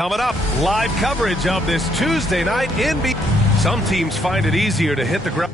Coming up, live coverage of this Tuesday night NBA. Some teams find it easier to hit the ground.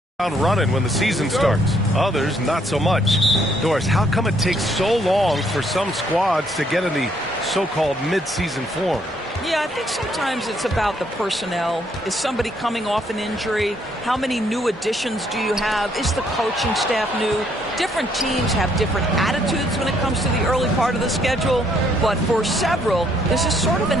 Running when the season starts. Others, not so much. Doris, how come it takes so long for some squads to get in the so-called mid-season form? Yeah, I think sometimes it's about the personnel. Is somebody coming off an injury? How many new additions do you have? Is the coaching staff new? Different teams have different attitudes when it comes to the early part of the schedule. But for several, this is sort of an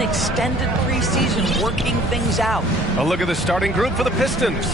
extended preseason working things out. A look at the starting group for the Pistons.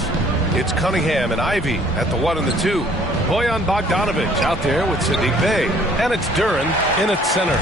It's Cunningham and Ivy at the 1 and the 2. Bojan Bogdanovic out there with Sadiq Bey. And it's Duran in at center.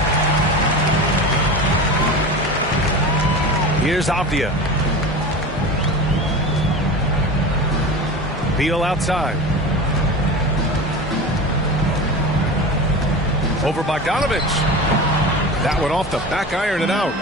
Here's Avdia. Beal outside. Over Bogdanovic. That one off the back iron and out.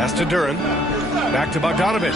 Pass to Duran. Back to Bogdanovic.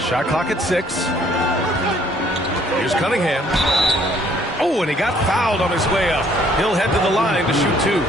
Shot clock at 6. Here's Cunningham. Oh, and he got fouled on his way up. He'll head to the line to shoot 2.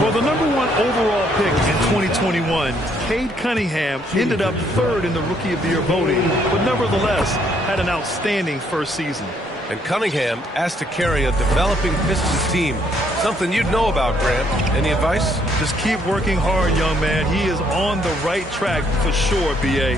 Well, the #1 overall pick in 2021, Cade Cunningham, ended up 3rd in the Rookie of the Year voting, but nevertheless had an outstanding first season. And Cunningham asked to carry a developing Pistons team. Something you'd know about, Grant. Any advice? Just keep working hard, young man. He is on the right track for sure, B.A.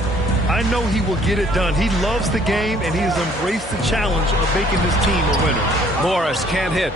I know he will get it done. He loves the game, and he has embraced the challenge of making his team a winner. Morris can't hit.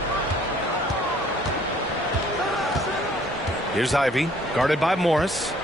Here's Ivy, guarded by Morris.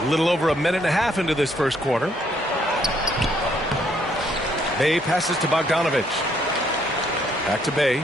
A little over a minute and a half into this first quarter. Bey passes to Bogdanovic. Back to Bey.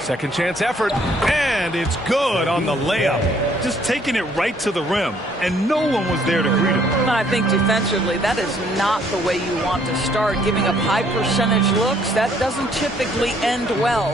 Second chance effort, and it's good on the layup. Just taking it right to the rim, and no one was there to greet him. I think defensively, that is not the way you want to start. Giving up high percentage looks, that doesn't typically end well.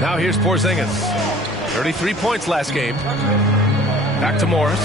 Now here's Porzingis. 33 points last game. Back to Morris.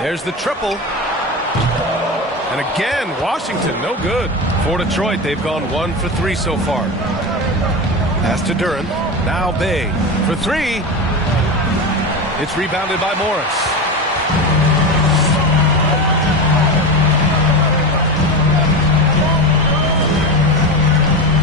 There's the triple. And again, Washington, no good. For Detroit, they've gone 1 for 3 so far. Pass to Duran. Now Bey for 3. It's rebounded by Morris.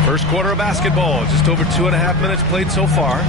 First quarter of basketball. Just over 2.5 minutes played so far.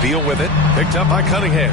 Beal with it. Picked up by Cunningham.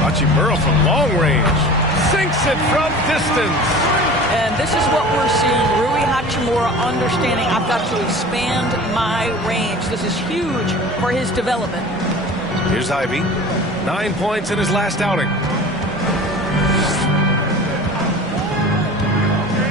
Hachimura from long range. Sinks it from distance. And this is what we're seeing. Rui Hachimura understanding I've got to expand my range. This is huge for his development. Here's Ivy. 9 points in his last outing.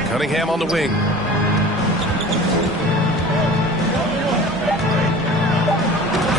Cunningham on the wing.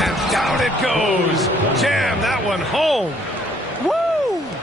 And down it goes. Jam that one home. Woo!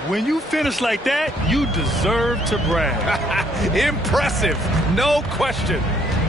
When you finish like that, you deserve to brag. Impressive, no question.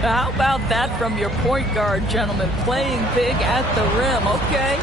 How about that from your point guard, gentlemen? Playing big at the rim, okay?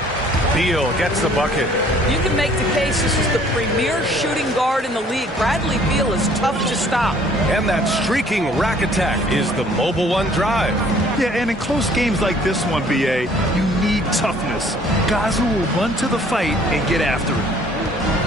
Beal gets the bucket. You can make the case this is the premier shooting guard in the league. Bradley Beal is tough to stop. And that streaking rack attack is the Mobile One drive. Yeah, and in close games like this one, B.A., you need toughness. Guys who will run to the fight and get after it.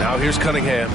Now here's Cunningham.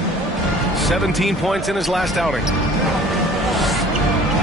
17 points in his last outing.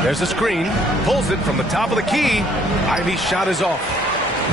There's a screen. Pulls it from the top of the key. Ivy's shot is off.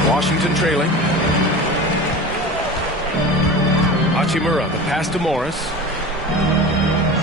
Washington trailing. Hachimura, the pass to Morris.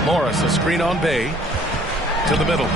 Morris, a screen on Bey. To the middle.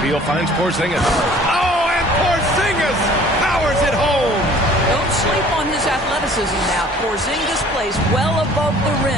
Beal finds Porzingis. Oh, and Porzingis powers it home. Don't sleep on his athleticism now. Porzingis plays well above the rim.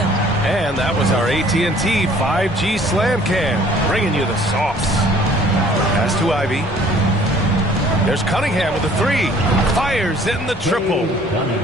And that was our AT&T 5G Slam Cam, bringing you the sauce. Pass to Ivy. There's Cunningham with a three. Fires in the triple.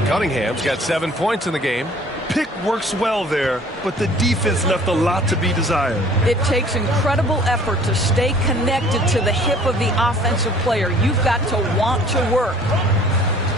Cunningham's got 7 points in the game. Pick works well there, but the defense left a lot to be desired. It takes incredible effort to stay connected to the hip of the offensive player. You've got to want to work.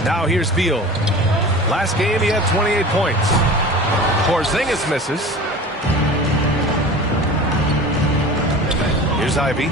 Now here's Beal. Last game he had 28 points. Porzingis misses. Here's Ivy.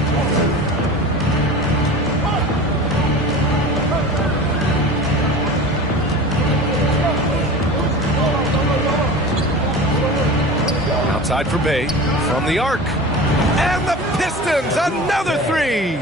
Outside for Bay from the arc. And the Pistons, another three.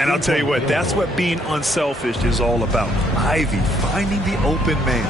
And I'll tell you what, that's what being unselfish is all about. Ivy finding the open man.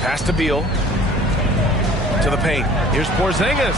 Pass to Beal. To the paint. Here's Porzingis.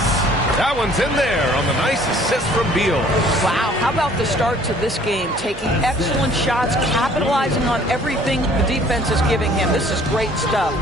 That one's in there on the nice assist from Beal. Wow, how about the start to this game? Taking excellent shots, capitalizing on everything the defense is giving him. This is great stuff.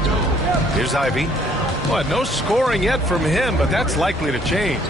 Here's Ivy. Well, no scoring yet from him, but that's likely to change.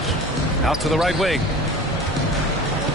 Out to the right wing.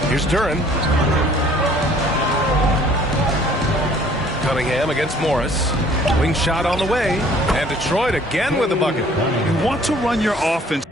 Here's Duren. Cunningham against Morris. Wing shot on the way. And Detroit again with a bucket. You want to run your offense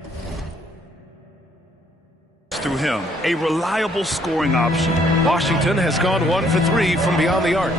through him. A reliable scoring option. Washington has gone 1 for 3 from beyond the arc.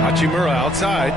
Hachimura outside.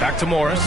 Back to Morris.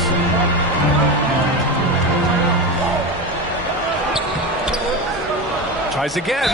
Tries again.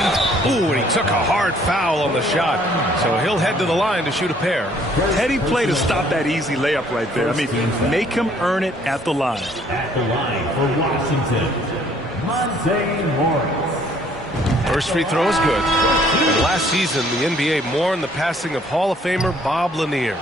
Ooh, and he took a hard foul on the shot. So he'll head to the line to shoot a pair. Heady play to stop that easy layup right there. I mean, make him earn it at the line. At the line for Washington, Monte Morris. First free throw is good. And last season, the NBA mourned the passing of Hall of Famer Bob Lanier.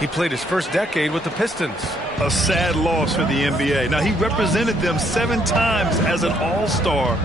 He played his first decade with the Pistons. A sad loss for the NBA. Now, he represented them 7 times as an all-star.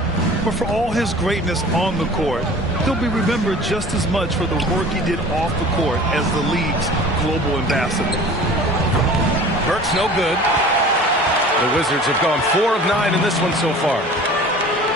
But for all his greatness on the court, he'll be remembered just as much for the work he did off the court as the league's global ambassador. Burke's no good. The Wizards have gone 4 of 9 in this one so far.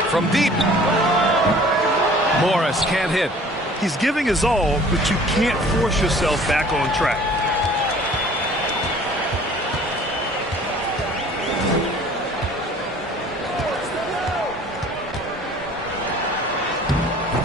From deep. Morris can't hit. He's giving his all, but you can't force yourself back on track.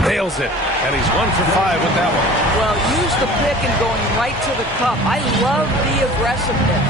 Nails it, and he's 1 for 5 with that one. Well, use the pick and going right to the cup. I love the aggressiveness.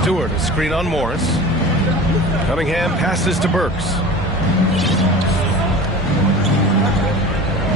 Stewart, a screen on Morris. Cunningham passes to Burks.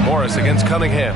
Morris against Cunningham.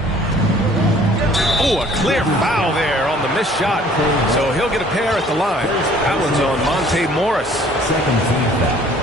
Oh, a clear foul there on the missed shot. So he'll get a pair at the line. That one's on Monte Morris. Second team foul.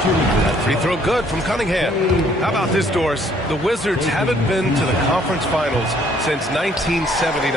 That free throw good from Cunningham. How about this, Doris? The Wizards haven't been to the conference finals since 1979.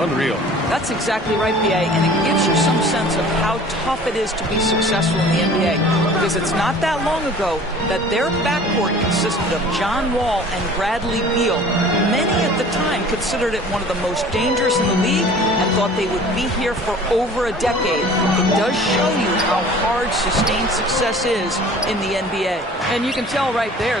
Unreal. That's exactly right, B.A., and it gives you some sense of how tough it is to be successful in the NBA, because it's not that long ago that their backcourt consisted of John Wall and Bradley Beal. Many at the time considered it one of the most dangerous in the league and thought they would be here for over a decade. It does show you how hard sustained success is in the NBA. And you can tell right there,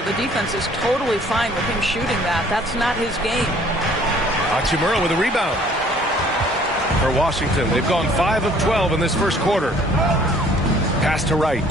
the defense is totally fine with him shooting that. That's not his game. Hachimura with a rebound. For Washington, they've gone 5 of 12 in this first quarter. Pass to Wright.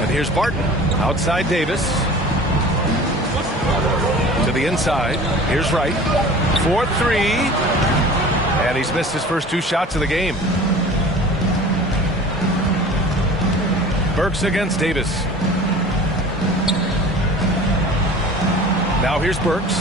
And here's Barton. Outside Davis. To the inside. Here's Wright. 4-3. And he's missed his first 2 shots of the game. Burks against Davis. Now here's Burks.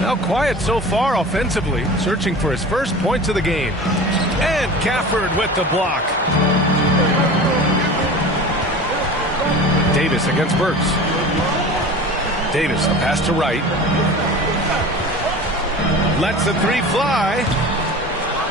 Now quiet so far offensively, searching for his first points of the game. And Gafford with the block. Davis against Burks. Davis, a pass to Wright. Lets the 3 fly.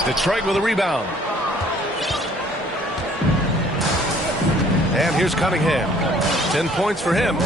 Detroit with a rebound. And here's Cunningham. 10 points for him.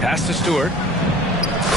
Pass to Stewart.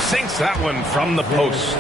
Sinks that one from the post.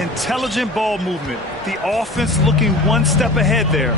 Intelligent ball movement. The offense looking one step ahead there.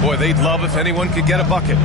Boy, they'd love if anyone could get a bucket.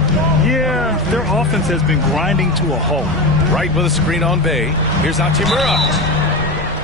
Yeah, their offense has been grinding to a halt. Right with a screen on Bay. Here's Hachimura.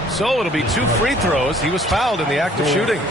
So it'll be 2 free throws. He was fouled in the act of shooting.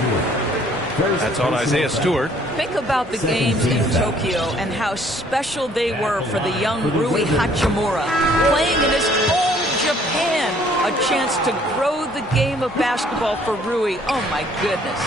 That's on Isaiah Stewart. Think about the games in Tokyo and how special they were for the young Rui Hachimura. Playing in his home Japan. A chance to grow the game of basketball for Rui. Oh, my goodness.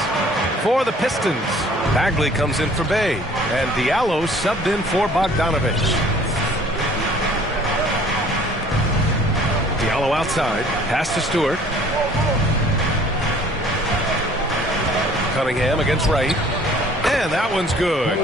For the Pistons, Bagley comes in for Bay. And Diallo subbed in for Bogdanovich. Diallo outside. Pass to Stewart. Cunningham against Wright. And that one's good.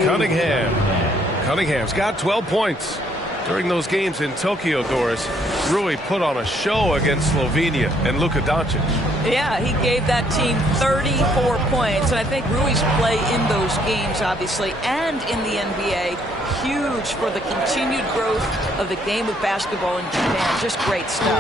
Cunningham's got 12 points. During those games in Tokyo, Doris, Rui put on a show against Slovenia and Luka Doncic. Yeah, he gave that team 34 points. And I think Rui's play in those games, obviously, and in the NBA, huge for the continued growth of the game of basketball in Japan. Just great stuff.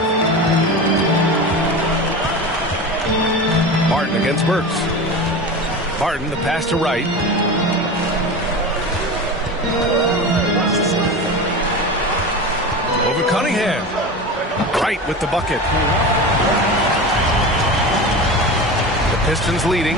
Martin against Burks. Martin, the pass to Wright. Over Cunningham. Wright with the bucket. The Pistons leading.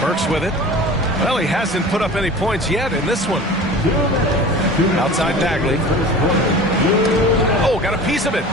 Burks with it. Well, he hasn't put up any points yet in this one. Outside Bagley. Oh, got a piece of it.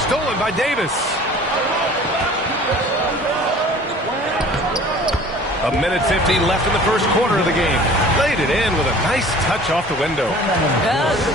Stolen by Davis. A minute 15 left in the first quarter of the game. Laid it in with a nice touch off the window.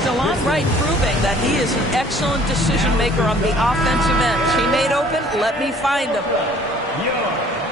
DeLon Wright proving that he is an excellent decision maker on the offensive end. Teammate open, let me find him.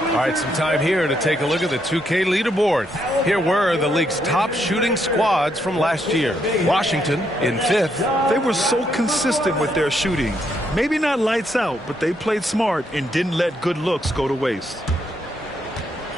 All right, some time here to take a look at the 2K leaderboard. Here were the league's top shooting squads from last year. Washington in 5th. They were so consistent with their shooting. Maybe not lights out, but they played smart and didn't let good looks go to waste.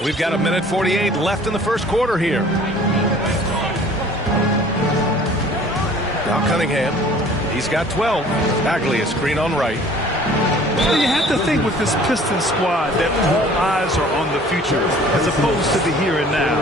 We've got a minute 48 left in the first quarter here. Now Cunningham. He's got 12. Bagley a screen on Wright. Well, you have to think with this Pistons squad that all eyes are on the future as opposed to the here and now.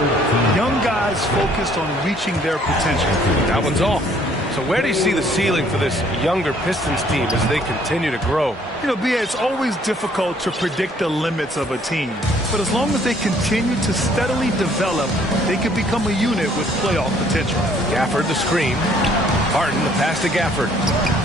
Young guys focused on reaching their potential. That one's off. So where do you see the ceiling for this younger Pistons team as they continue to grow? You know, B.A., it's always difficult to predict the limits of a team. But as long as they continue to steadily develop, they can become a unit with playoff potential. Gafford the screen. Martin the pass to Gafford.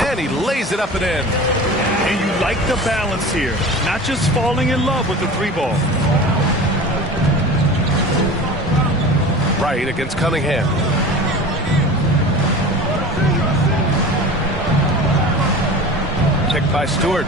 And he lays it up and in. And you like the balance here. Not just falling in love with the 3-ball. Wright against Cunningham. Picked by Stewart.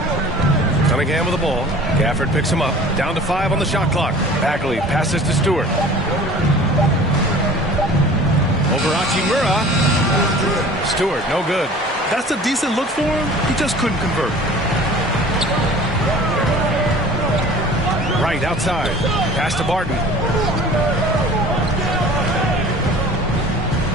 Cunningham with the ball. Gafford picks him up. Down to 5 on the shot clock. Bagley passes to Stewart. Over Hachimura. Stewart, no good. That's a decent look for him. He just couldn't convert. Right outside. Pass to Barton.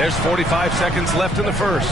There's 45 seconds left in the first.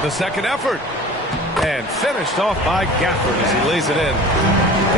The second effort. And finished off by Gafford as he lays it in.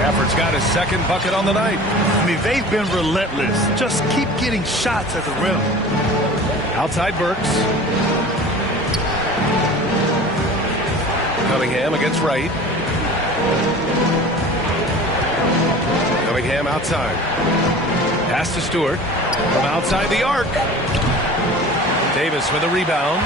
Gafford's got his second bucket on the night. I mean, they've been relentless. Just keep getting shots at the rim. Outside Burks. Cunningham against Wright. Cunningham outside. Pass to Stewart. From outside the arc. Davis with a rebound.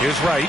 Here's Wright.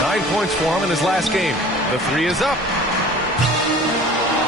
9 points for him in his last game. The 3 is up.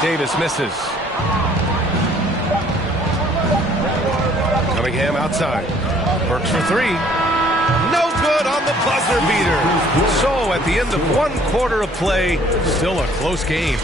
Davis misses. Cunningham outside. Burks for 3. No good on the buzzer beater. So at the end of 1 quarter of play, still a close game.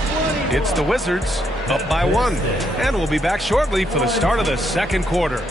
It's the Wizards up by 1. And we'll be back shortly for the start of the second quarter.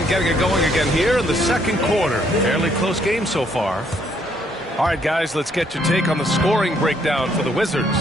And getting it going again here in the second quarter. Fairly close game so far. All right, guys, let's get your take on the scoring breakdown for the Wizards.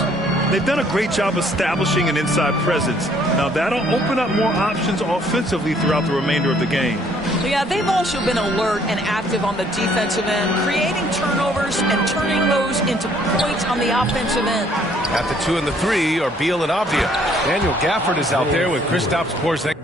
They've done a great job establishing an inside presence. Now, that'll open up more options offensively throughout the remainder of the game. Yeah, they've also been alert and active on the defensive end, creating turnovers and turning those into points on the offensive end. At the 2 and the 3 are Beal and Avdia. Daniel Gafford is out there with Kristaps Porzingis.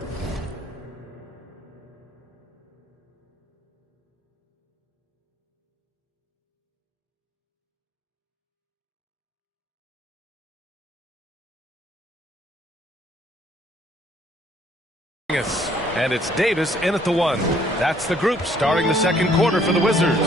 And it's Davis in at the 1. That's the group starting the second quarter for the Wizards.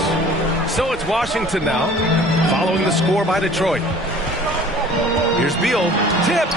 So it's Washington now, following the score by Detroit. Here's Beal, tipped.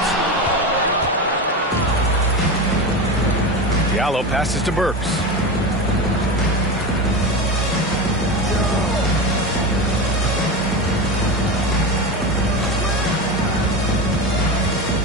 Diallo passes to Burks.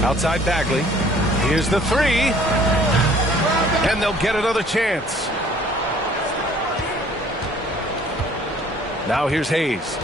Outside Bagley. Here's the 3. And they'll get another chance. Now here's Hayes.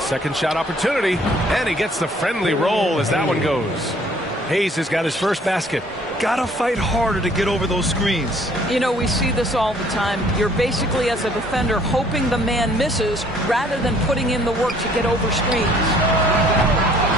Second shot opportunity. And he gets the friendly roll as that one goes. Hayes has got his first basket. Gotta fight harder to get over those screens. You know, we see this all the time. You're basically, as a defender, hoping the man misses rather than putting in the work to get over screens.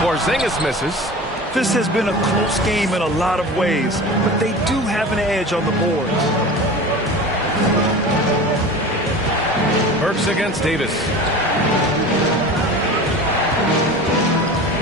Porzingis misses. This has been a close game in a lot of ways, but they do have an edge on the boards. Burks against Davis.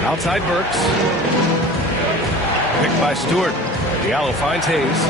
Outside Burks. Picked by Stewart. Diallo finds Hayes.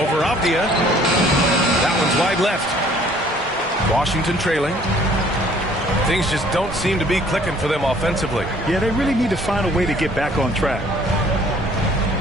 Over Avdia. That one's wide left. Washington trailing. Things just don't seem to be clicking for them offensively. Yeah, they really need to find a way to get back on track.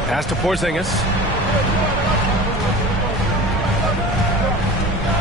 Pass to Porzingis.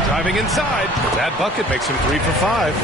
Driving inside. That bucket makes him 3 for 5.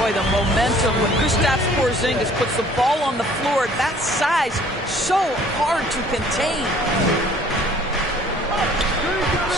Boy, the momentum when Kristaps Porzingis puts the ball on the floor, that size, so hard to contain.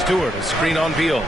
Stewart, a screen on Beal.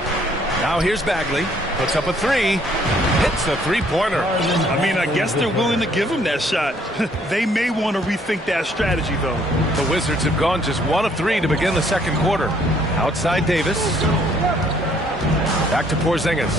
Now here's Bagley. Puts up a 3. Hits the three-pointer. I mean, I guess they're willing to give him that shot. They may want to rethink that strategy, though. The Wizards have gone just 1 of 3 to begin the second quarter. Outside Davis. Back to Porzingis.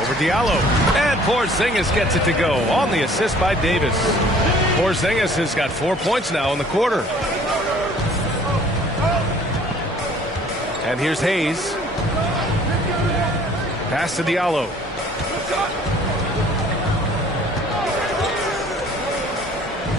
Over Diallo. And Porzingis gets it to go on the assist by Davis. Porzingis has got 4 points now in the quarter. And here's Hayes. Pass to Diallo.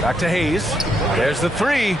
Back to Hayes. There's the 3.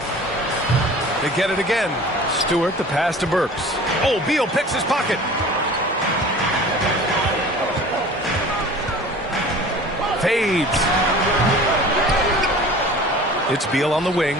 They get it again. Stewart, the pass to Burks. Oh, Beal picks his pocket. Fades. It's Beal on the wing.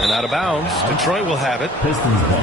And out of bounds. Detroit will have it. Pistons ball.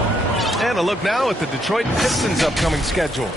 And a look now at the Detroit Pistons' upcoming schedule.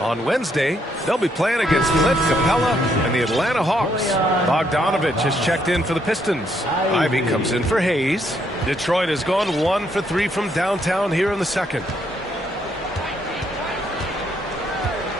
On Wednesday, they'll be playing against Clint Capella and the Atlanta Hawks. Bogdanovich has checked in for the Pistons. Ivy comes in for Hayes. Detroit has gone 1 for 3 from downtown here in the second.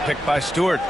Picked by Stewart.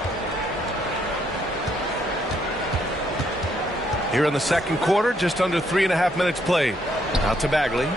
Here in the second quarter, just under 3.5 minutes played. Out to Bagley.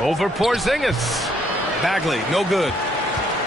Over Porzingis. Bagley, no good.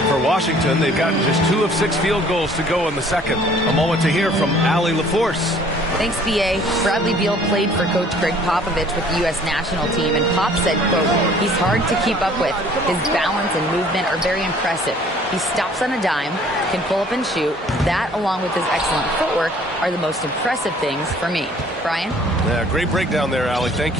For Washington, they've gotten just 2 of 6 field goals to go in the second. A moment to hear from Allie LaForce. Thanks, B.A. Bradley Beal played for Coach Greg Popovich with the U.S. national team, and Pop said, quote, he's hard to keep up with. His balance and movement are very impressive. He stops on a dime, can pull up and shoot. That, along with his excellent footwork, are the most impressive things for me. Brian? Yeah, great breakdown there, Allie. Thank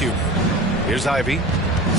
you. Here's Ivy.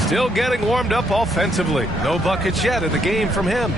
Still getting warmed up offensively. No buckets yet in the game from him.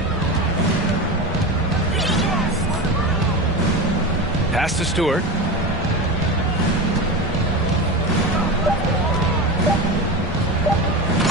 Pass to Stewart.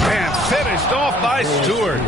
And finished off by Stewart.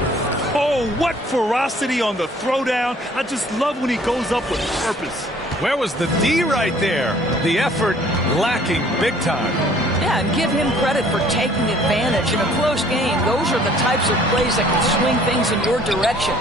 Oh, what ferocity on the throwdown. I just love when he goes up with purpose. Where was the D right there? The effort lacking big time. Yeah, and give him credit for taking advantage in a close game. Those are the types of plays that can swing things in your direction.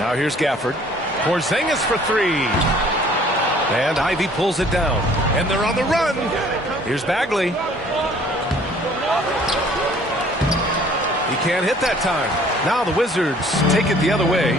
Now here's Gafford. Porzingis for three. And Ivy pulls it down. And they're on the run. Here's Bagley. He can't hit that time. Now the Wizards take it the other way.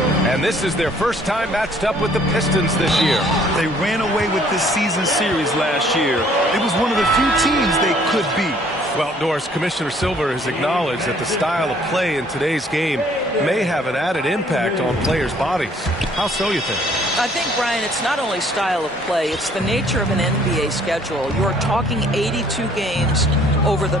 And this is their first time matched up with the Pistons this year. They ran away with this season series last year. It was one of the few teams they could beat. Well, Norris, Commissioner Silver has acknowledged that the style of play in today's game may have an added impact on players' bodies. How so, you think? I think, Brian, it's not only style of play, it's the nature of an NBA schedule. You're talking 82 games over the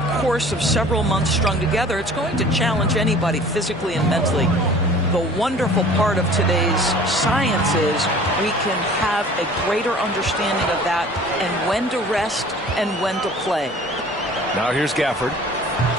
course of several months strung together. It's going to challenge anybody physically and mentally. The wonderful part of today's science is we can have a greater understanding of that and when to rest and when to play. Now here's Gafford.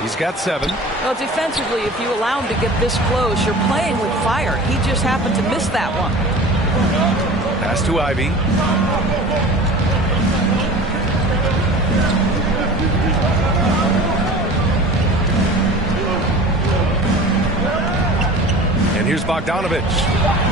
He's got 7. Well, defensively, if you allow him to get this close, you're playing with fire. He just happened to miss that one. Pass to Ivy. And here's Bogdanovich.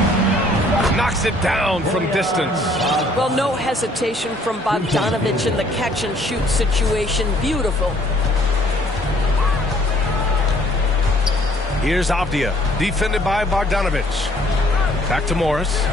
Knocks it down from distance. Well, no hesitation from Bogdanovich in the catch-and-shoot situation. Beautiful. Here's Avdia, defended by Bogdanovich. Back to Morris.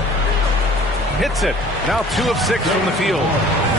Hits it. Now 2 of 6 from the field.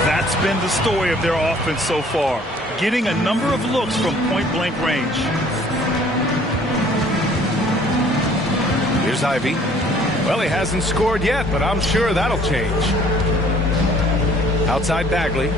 That's been the story of their offense so far. Getting a number of looks from point-blank range. Here's Ivy. Well, he hasn't scored yet, but I'm sure that'll change. Outside Bagley.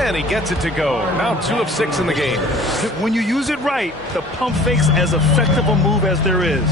And he gets it to go. Now 2 of 6 in the game. When you use it right, the pump fake's as effective a move as there is.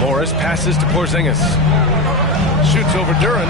Morris passes to Porzingis. Shoots over Duran.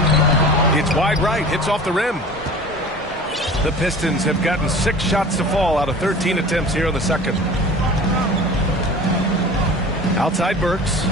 It's wide right. Hits off the rim. The Pistons have gotten 6 shots to fall out of 13 attempts here in the second. Outside Burks.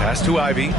Pass to Ivy.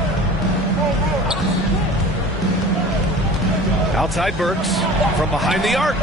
Outside Burks from behind the arc.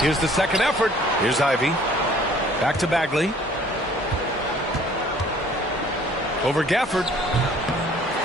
Here's the second effort. Here's Ivy. Back to Bagley. Over Gafford.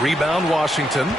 Rebound Washington.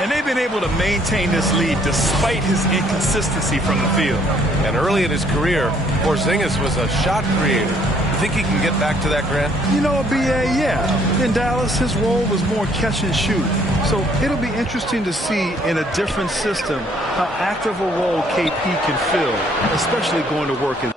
And they've been able to maintain this lead despite his inconsistency from the field. And early in his career, Porzingis was a shot creator. You think he can get back to that, Grant? You know, BA, yeah. In Dallas, his role was more catch and shoot. So it'll be interesting to see in a different system how active a role KP can fill, especially going to work in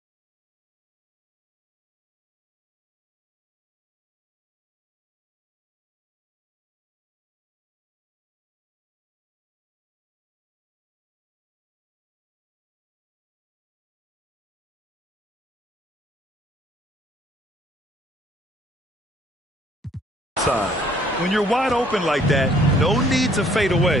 outside. When you're wide open like that, no need to fade away.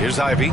Here's Ivy.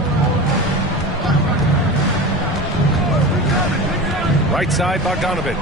Right side, Bogdanovich.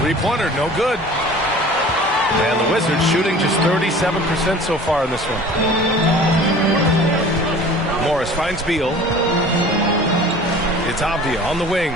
Three-pointer, no good. And the Wizards shooting just 37% so far in this one. Morris finds Beal. It's Avdia on the wing.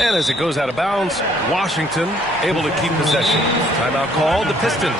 And as it goes out of bounds, Washington able to keep possession. Timeout called, the Pistons.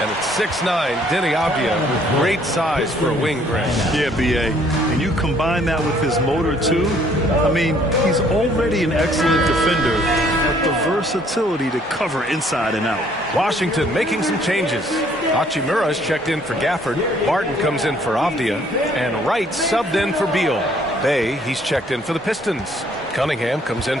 And it's 6'9", Denny Avdia. Great size for a wing, Grant. Yeah, B.A. And you combine that with his motor, too. I mean, he's already an excellent defender, but the versatility to cover inside and out. Washington making some changes. Hachimura is checked in for Gafford. Barton comes in for Avdia. And Wright subbed in for Beal. Bay, he's checked in for the Pistons. Cunningham comes in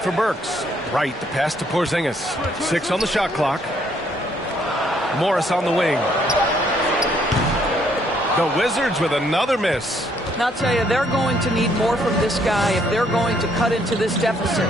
for Burks. Wright, the pass to Porzingis. 6 on the shot clock. Morris on the wing. The Wizards with another miss. And I'll tell you, they're going to need more from this guy if they're going to cut into this deficit.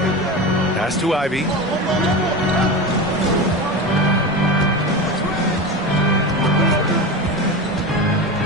Pass to Ivy.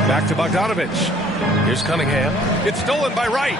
Back to Bogdanovich. Here's Cunningham. It's stolen by Wright.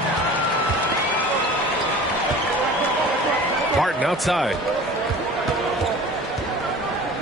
Barton outside.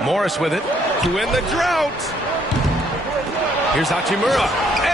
Morris with it to win the drought. Here's Hachimura,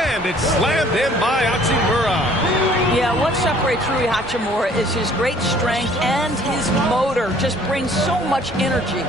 and it's slammed in by Hachimura. Yeah, what separates Rui Hachimura is his great strength and his motor. Just brings so much energy.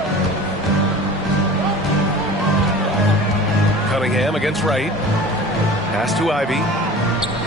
Cunningham against Wright. Pass to Ivy.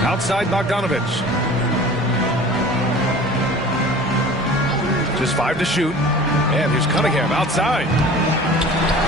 Outside Bogdanovich. Just 5 to shoot. And here's Cunningham outside.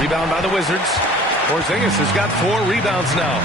Rebound by the Wizards. Porzingis has got 4 rebounds now.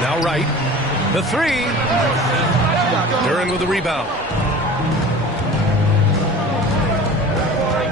Now Wright. The 3. Duren with the rebound.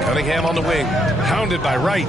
Cunningham on the wing. Pounded by Wright.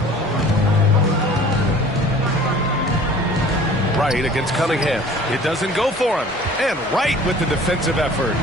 Wright against Cunningham. It doesn't go for him. And Wright with the defensive effort.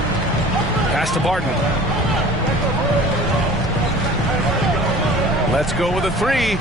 Pass to Barton. Let's go with a 3.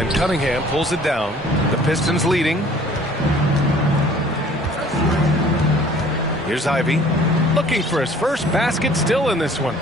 And Cunningham pulls it down. The Pistons leading. Here's Ivy. Looking for his first basket still in this one.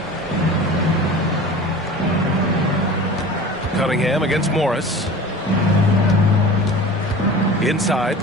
Cunningham against Morris. Inside.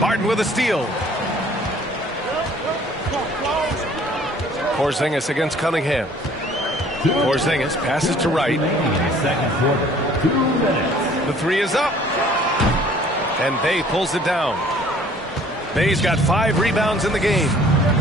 Barton with a steal. Porzingis against Cunningham. Porzingis passes to Wright. Second quarter, 2 minutes. The 3 is up. And Bay pulls it down. Bay's got 5 rebounds in the game.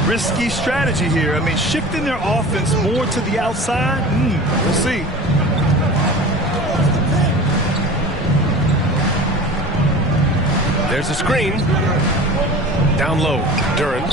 Risky strategy here. I mean, shifting their offense more to the outside. We'll see. There's a screen. Down low, Duren.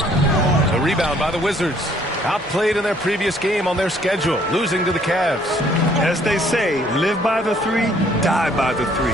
The rebound by the Wizards. Outplayed in their previous game on their schedule, losing to the Cavs. As they say, live by the 3, die by the 3.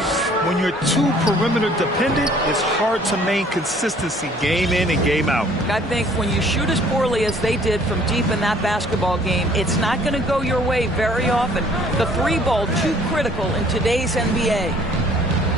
When you're too perimeter dependent, it's hard to maintain consistency game in and game out. I think when you shoot as poorly as they did from deep in that basketball game, it's not going to go your way very often. The 3 ball too critical in today's NBA.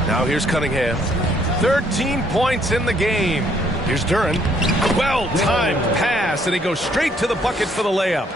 Now here's Cunningham. 13 points in the game. Here's Duren. Well-timed pass, and he goes straight to the bucket for the layup.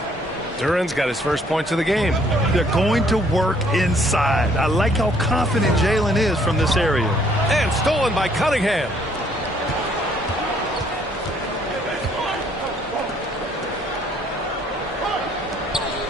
Duren's got his first points of the game. They're going to work inside. I like how confident Jalen is from this area. And stolen by Cunningham.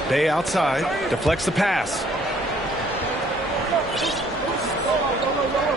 Bay outside, deflects the pass.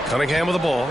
Cunningham with the ball.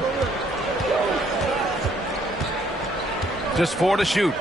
Just 4 to shoot.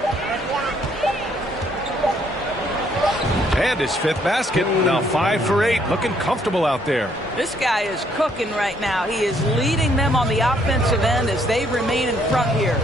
And his 5th basket. Now 5 for 8. Looking comfortable out there. This guy is cooking right now. He is leading them on the offensive end as they remain in front here.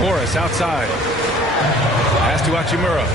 Morris outside. Pass to Hachimura.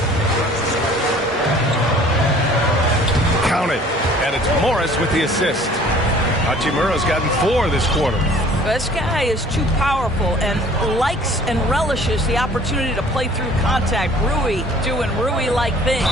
Count it. And it's Morris with the assist. Hachimura's gotten 4 this quarter. This guy is too powerful and likes and relishes the opportunity to play through contact. Rui doing Rui-like things.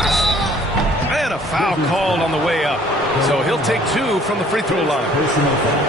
And a foul called on the way up. So he'll take 2 from the free throw line. Personal foul.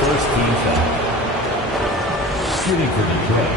First team foul. Shooting for Detroit.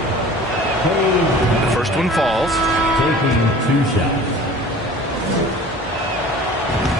The first one falls. Taking 2 shots.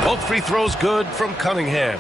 Both free throws good from Cunningham.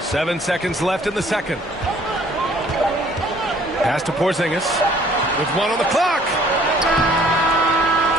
7 seconds left in the second. Pass to Porzingis with 1 on the clock.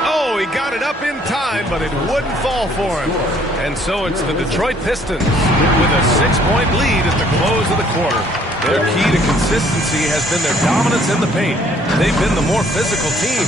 Oh, he got it up in time, but it wouldn't fall for him. And so it's the Detroit Pistons with a 6-point lead at the close of the quarter. Their key to consistency has been their dominance in the paint. They've been the more physical team.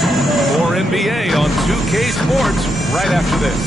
More NBA on 2K Sports right after this.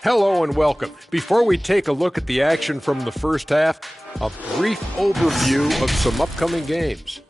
Hello and welcome. Before we take a look at the action from the first half, a brief overview of some upcoming games.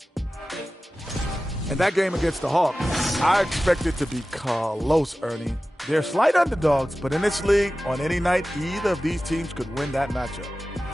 And that game against the Hawks, I expect it to be close, Ernie. They're slight underdogs, but in this league, on any night, either of these teams could win that matchup.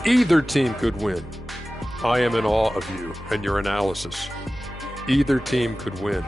Either team could win. I am in awe of you and your analysis. Either team could win.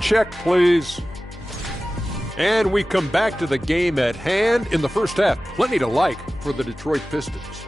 Check, please. And we come back to the game at hand in the first half. Plenty to like for the Detroit Pistons.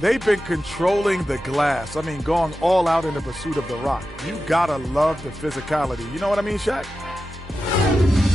They've been controlling the glass. I mean, going all out in the pursuit of the rock. You gotta love the physicality. You know what I mean, Shaq?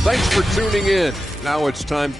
Thanks for tuning in. Now it's time.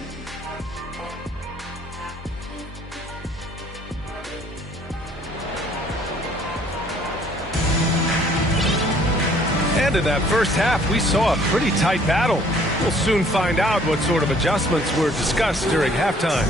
And in that first half, we saw a pretty tight battle. We'll soon find out what sort of adjustments were discussed during halftime.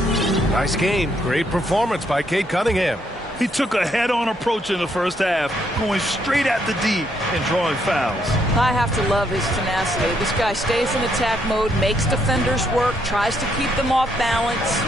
Nice game. Great performance by Cade Cunningham. He took a head-on approach in the first half, going straight at the D and drawing fouls. I have to love his tenacity. This guy stays in attack mode, makes defenders work, tries to keep them off balance.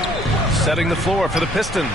Setting the floor for the Pistons.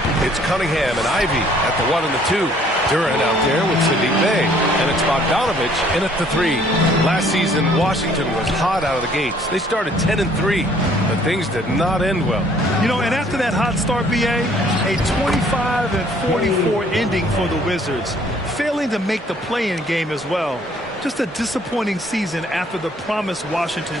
It's Cunningham and Ivy at the 1 and the 2. Durant out there with Sadiq Bey. And it's Bogdanovich in at the 3. Last season, Washington was hot out of the gates. They started 10-3, but things did not end well. You know, and after that hot start, BA, a 25-44 ending for the Wizards, failing to make the play-in game as well. Just a disappointing season after the promise Washington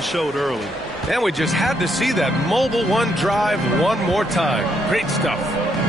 showed early. And we just had to see that mobile one drive one more time. Great stuff.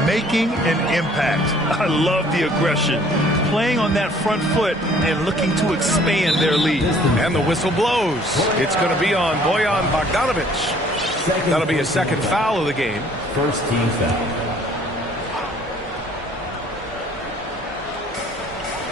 Making an impact. I love the aggression. Playing on that front foot and looking to expand their lead. And the whistle blows. It's going to be on Bojan Bogdanovich. That'll be a second foul of the game. First team foul.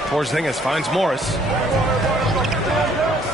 Porzingis finds Morris.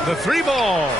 The 3-ball.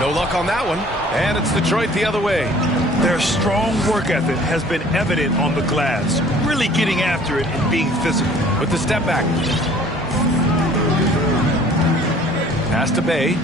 No luck on that one. And it's Detroit the other way. Their strong work ethic has been evident on the glass. Really getting after it and being physical. With the step back. Pass to Bey.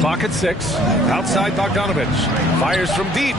Clock at 6. Outside Bogdanovich. Fires from deep.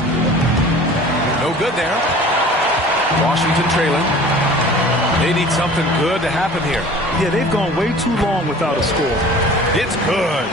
No good there. Washington trailing. They need something good to happen here. Yeah, they've gone way too long without a score. It's good.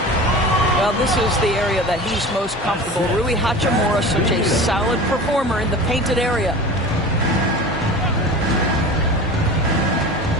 Well, this is the area that he's most comfortable. Rui Hachimura, such a solid performer in the painted area.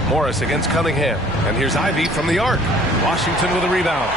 Morris against Cunningham. And here's Ivy from the arc. Washington with a rebound.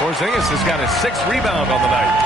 Porzingis has got his 6th rebound on the night.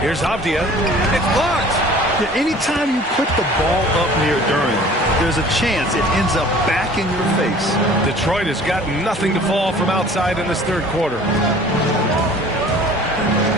Here's Here's Avdia. It's blocked. Yeah, anytime you put the ball up near Duran, there's a chance it ends up back in your face. Detroit has got nothing to fall from outside in this third quarter.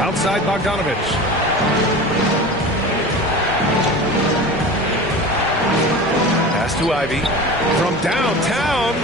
Outside Bogdanovich. Pass to Ivy. From downtown.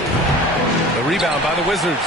The rebound by the Wizards.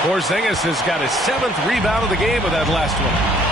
Porzingis has got his 7th rebound of the game with that last one.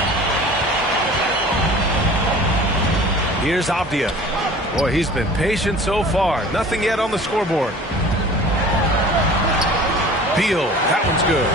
Here's Avdia. Boy, he's been patient so far. Nothing yet on the scoreboard. Beal, that one's good.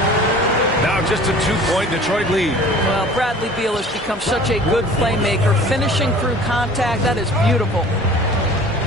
Now just a 2-point Detroit lead. Well, Bradley Beal has become such a good playmaker. Finishing through contact, that is beautiful.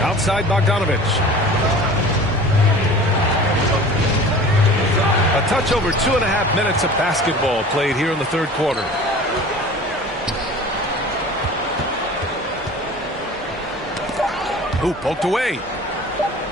Outside Bogdanovich. A touch over 2.5 minutes of basketball played here in the third quarter. Ooh, poked away.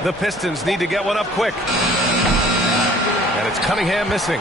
The Pistons need to get one up quick. And it's Cunningham missing.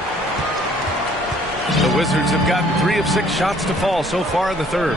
The Wizards have gotten 3 of 6 shots to fall so far in the third.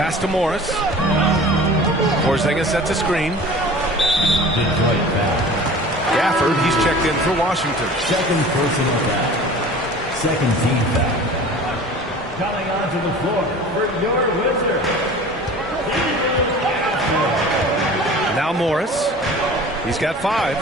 Pass to Morris. Porzingis sets a screen. Detroit foul. Gafford, he's checked in for Washington. Second personal foul. Second team foul. Coming onto the floor for your Wizards. Now Morris. He's got 5.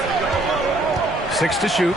6 to shoot.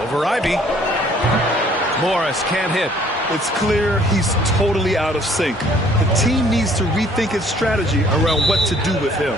Over Ivy. Morris can't hit. It's clear he's totally out of sync. The team needs to rethink its strategy around what to do with him.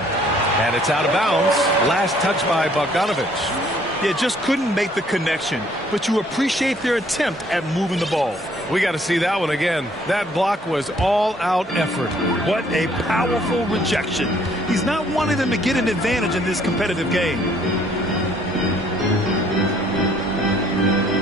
And it's out of bounds. Last touch by Bogdanovich. Yeah, just couldn't make the connection. But you appreciate their attempt at moving the ball. We got to see that one again. That block was all-out effort. What a powerful rejection. He's not wanting them to get an advantage in this competitive game.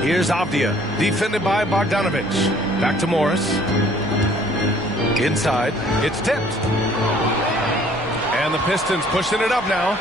Here's Avdia, defended by Bogdanovich. Back to Morris. Inside, it's tipped. And the Pistons pushing it up now.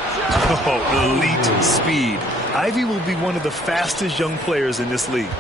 Oh, elite speed. Ivy will be one of the fastest young players in this league.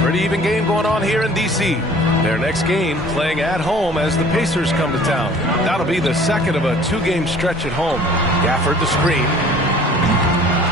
Pretty even game going on here in D.C. Their next game playing at home as the Pacers come to town. That'll be the second of a 2-game stretch at home. Gafford the screen.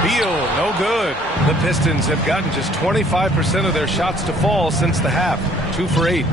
Beal, no good. The Pistons have gotten just 25% of their shots to fall since the half. 2 for 8.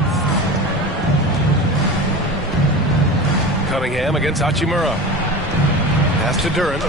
Cunningham against Hachimura. Pass to Duran.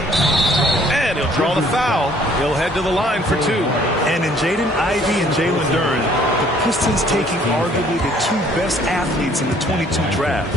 And he'll draw the foul. He'll head to the line for 2. And in Jaden Ivey and Jalen Duran, the Pistons taking arguably the 2 best athletes in the 22 draft.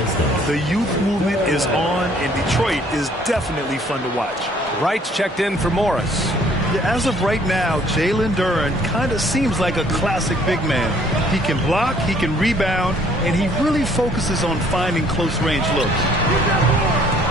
The youth movement is on, and Detroit is definitely fun to watch. Wright's checked in for Morris. Yeah, as of right now, Jalen Duran kind of seems like a classic big man. He can block, he can rebound, and he really focuses on finding close-range looks.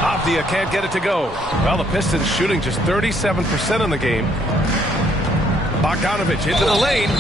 Avdia can't get it to go. Well, the Pistons shooting just 37% in the game. Bogdanovich into the lane,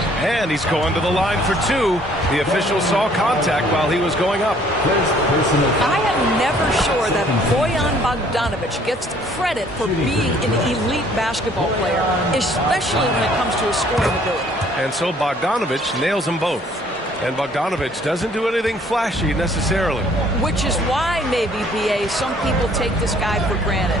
and he's going to the line for 2. The official saw contact while he was going up. I am never sure that Bojan Bogdanovich gets credit for being an elite basketball player, especially when it comes to his scoring ability. And so Bogdanovich nails them both. And Bogdanovich doesn't do anything flashy necessarily. Which is why maybe, B.A., some people take this guy for granted.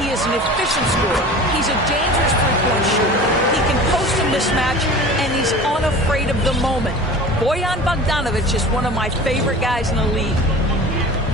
He is an efficient scorer. He's a dangerous three-point shooter. He can post a mismatch, and he's unafraid of the moment. Bojan Bogdanovich is one of my favorite guys in the league.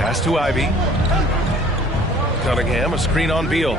Pass to Ivy. Cunningham, a screen on Beal.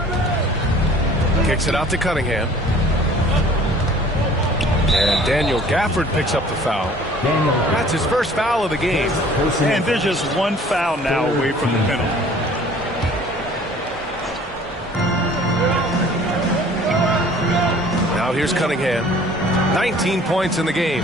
Kicks it out to Cunningham. And Daniel Gafford picks up the foul. That's his first foul of the game. And they're just 1 foul now away from the penalty. Now here's Cunningham. 19 points in the game.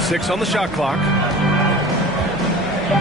6 on the shot clock.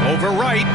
Over Wright.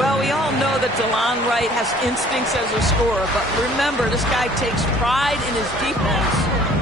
Well, we all know that DeLon Wright has instincts as a scorer, but remember, this guy takes pride in his defense.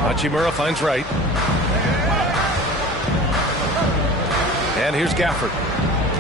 Hachimura finds Wright. And here's Gafford.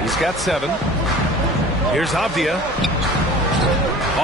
He's got 7. Here's Avdia.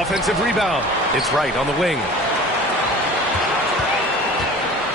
Offensive rebound. It's Wright on the wing.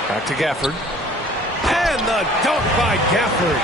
Back to Gafford. And the dunk by Gafford.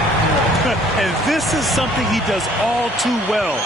And this is something he does all too well.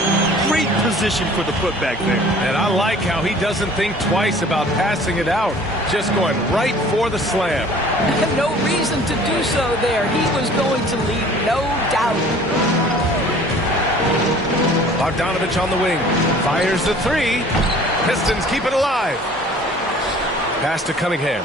Great position for the putback there. And I like how he doesn't think twice about passing it out. Just going right for the slam. No reason to do so there. He was going to leave, no doubt. Bogdanovich on the wing. Fires the three. Pistons keep it alive. Pass to Cunningham.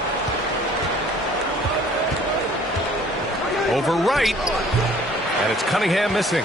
Over right. And it's Cunningham missing.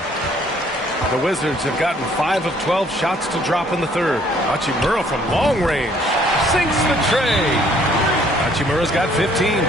The Wizards have gotten 5 of 12 shots to drop in the third. Hachimura from long range sinks the tray. Hachimura's got 15.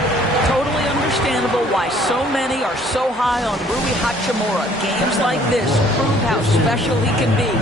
Totally understandable why so many are so high on Rui Hachimura. Games like this prove how special he can be.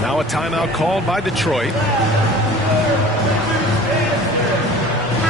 Now a timeout called by Detroit.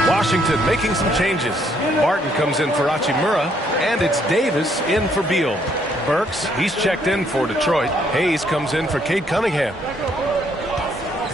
Washington making some changes. Barton comes in for Hachimura, and it's Davis in for Beal. Burks, he's checked in for Detroit. Hayes comes in for Cade Cunningham.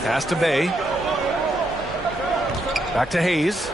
Pass to Bay. Back to Hayes.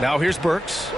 Now here's Burks.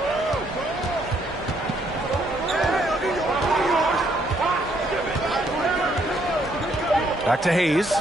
Back to Hayes.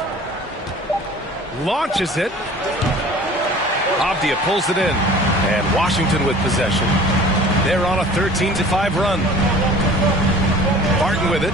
Launches it. Avdia pulls it in. And Washington with possession. They're on a 13-5 run. Barton with it.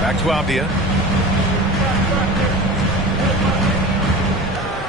Back to Avdia.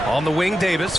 On the wing, Davis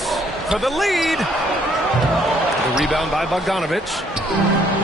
for the lead. The rebound by Bogdanovich.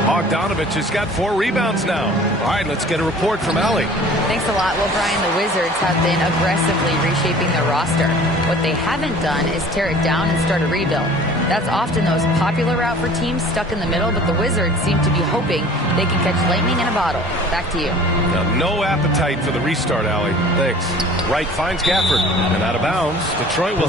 Bogdanovich has got 4 rebounds now. All right, let's get a report from Allie. Thanks a lot. Well, Brian, the Wizards have been aggressively reshaping their roster. What they haven't done is tear it down and start a rebuild. That's often the most popular route for teams stuck in the middle, but the Wizards seem to be hoping they can catch lightning in a bottle. Back to you. Now, no appetite for the restart, Allie. Thanks. Wright finds Gafford. And out of bounds. Detroit will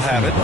have it.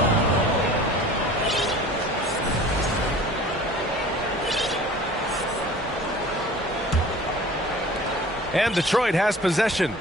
And Detroit has possession.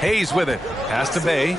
Hayes with it. Pass to Bay.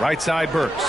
Right side, Burks.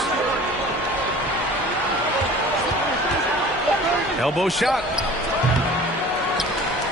Elbow shot.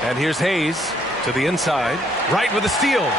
And here's Hayes to the inside. Wright with a steal.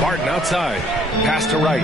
Barton outside. Pass to Wright.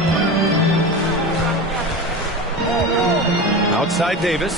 Outside Davis.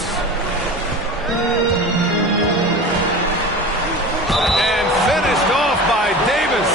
And finished off by Davis.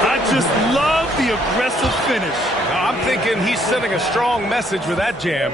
I just love the aggressive finish. I'm thinking he's sending a strong message with that jam.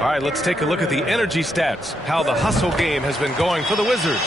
All right, let's take a look at the energy stats. How the hustle game has been going for the Wizards.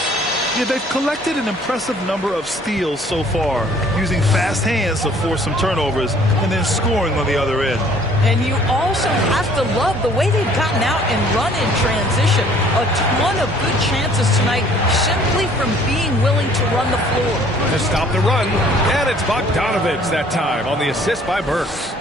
Yeah, they've collected an impressive number of steals so far, using fast hands to force some turnovers and then scoring on the other end. And you also have to love the way they've gotten out and run in transition. A ton of good chances tonight simply from being willing to run the floor. To stop the run, and it's Bogdanovich that time on the assist by Burks.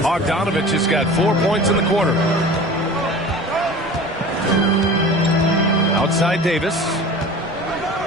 Bogdanovich has got 4 points in the quarter. Outside Davis.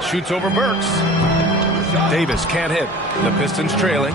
Shoots over Burks. Davis can't hit. The Pistons trailing.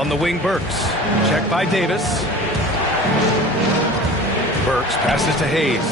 On the wing, Burks. Check by Davis. Burks passes to Hayes.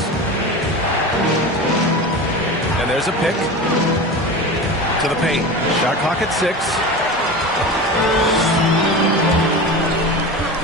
And there's a pick. To the paint. Shot clock at 6.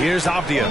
Here's Avdia.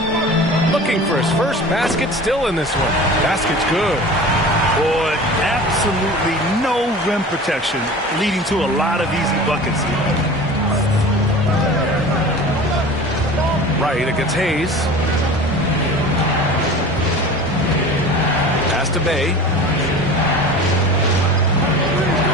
Looking for his first basket, still in this one. Basket's good. Boy, absolutely no rim protection, leading to a lot of easy buckets. Right against Hayes. Pass to Bay.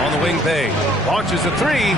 On the wing, Bay. Launches a 3.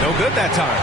No good that time.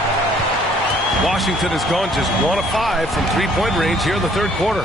Washington has gone just 1 of 5 from three-point range here in the third quarter.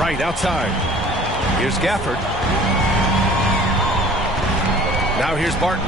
Right outside. Here's Gafford. Now here's Barton.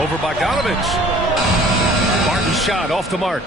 Over Bogdanovich. Barton's shot off the mark.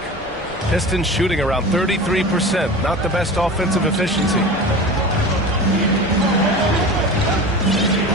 Pistons shooting around 33%. Not the best offensive efficiency.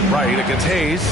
Right against Hayes. 2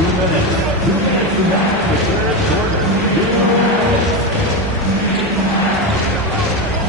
minutes. 2 minutes remaining in the third quarter.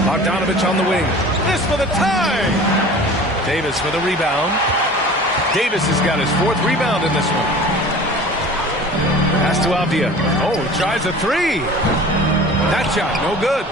Bogdanovich on the wing. This for the tie. Davis for the rebound. Davis has got his 4th rebound in this one. Pass to Avdia. Oh, tries a 3. That shot, no good.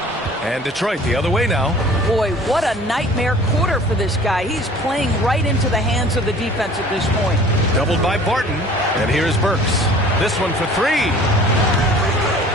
And Detroit the other way now. Boy, what a nightmare quarter for this guy. He's playing right into the hands of the defense at this point. Doubled by Barton. And here's Burks. This one for 3.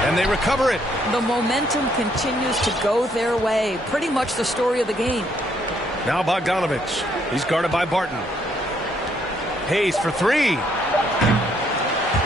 And they recover it. The momentum continues to go their way. Pretty much the story of the game. Now Bogdanovich. He's guarded by Barton. Hayes for 3.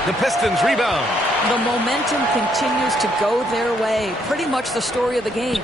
The Pistons rebound. The momentum continues to go their way. Pretty much the story of the game.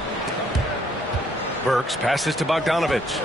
Burks passes to Bogdanovich.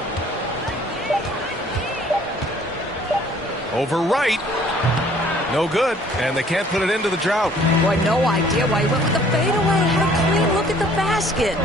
Over right. No good. And they can't put it into the drought. Boy, no idea why he went with the fadeaway. Had a clean look at the basket.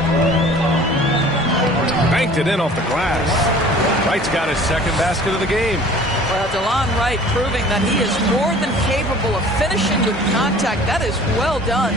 Banked it in off the glass. Wright's got his 2nd basket of the game. Well, DeLon Wright proving that he is more than capable of finishing with contact. That is well done.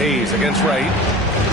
Hayes against Wright.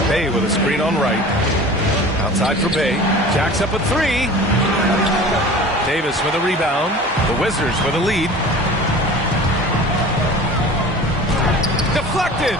Bay with a screen on Wright. Outside for Bay. Jacks up a 3. Davis with a rebound. The Wizards with a lead. Deflected.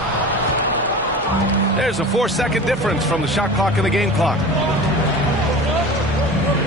There's a 4-second difference from the shot clock and the game clock.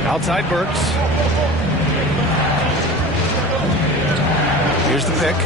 Outside Burks. Here's the pick.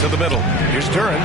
To the middle. Here's Duren.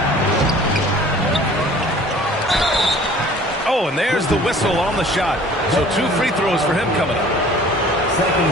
Oh, and there's the whistle on the shot. So 2 free throws for him coming up.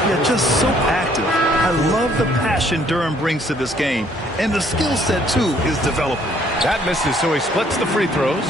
Yeah, just so active. I love the passion Duren brings to this game. And the skill set, too, is developing. That misses, so he splits the free throws.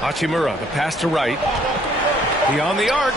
Hachimura, the pass to Wright. Beyond the arc.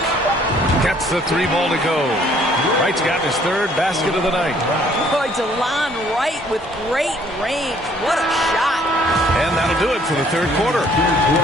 Gets the 3 ball to go. Wright's got his 3rd basket of the night. Boy, DeLon Wright with great range. What a shot. And that'll do it for the 3rd quarter.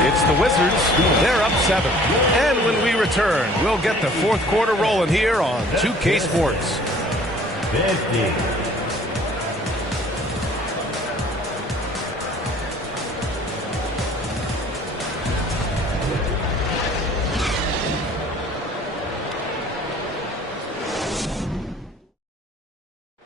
It's the Wizards. They're up 7. And when we return, we'll get the 4th quarter rolling here on 2K Sports. 50.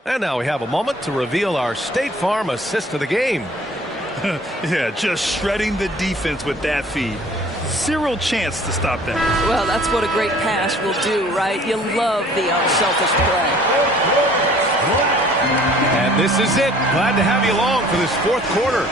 And now we have a moment to reveal our State Farm assist of the game. Yeah, just shredding the defense with that feed. Zero chance to stop that. Well, that's what a great pass will do, right? You love the unselfish play. And this is it. Glad to have you along for this 4th quarter.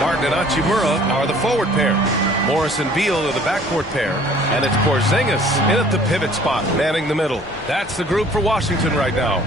Barton and Hachimura are the forward pair. Morris and Beal are the backcourt pair. And it's Porzingis in at the pivot spot, manning the middle. That's the group for Washington right now.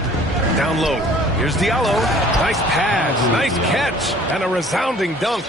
Down low. Here's Diallo. Nice pass, nice catch, and a resounding dunk.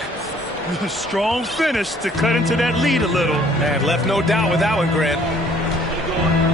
Strong finish to cut into that lead a little. And left no doubt with that one, Grant.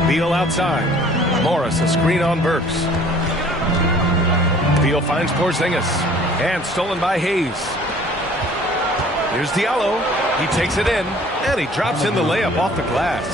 Beal outside. Morris, a screen on Burks. Beal finds Porzingis. And stolen by Hayes. Here's Diallo. He takes it in, and he drops in the layup off the glass.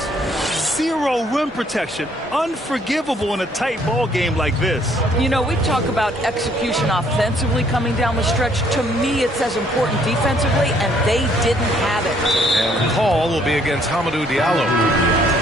Zero rim protection. Unforgivable in a tight ball game like this. You know, we talk about execution offensively coming down the stretch. To me, it's as important defensively, and they didn't have it. And the call will be against Hamidou Diallo.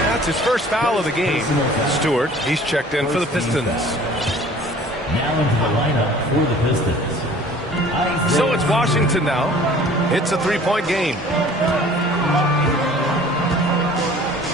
That's his 1st foul of the game. Stewart, he's checked in for the Pistons. Now into the lineup for the Pistons. So it's Washington now. It's a 3-point game.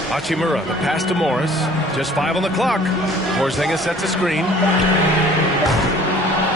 Hachimura, the pass to Morris. Just 5 on the clock. Porzingis sets a screen.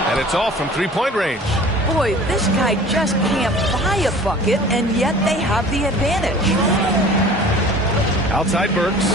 And it's off from 3-point range. Boy, this guy just can't buy a bucket, and yet they have the advantage. Outside Burks.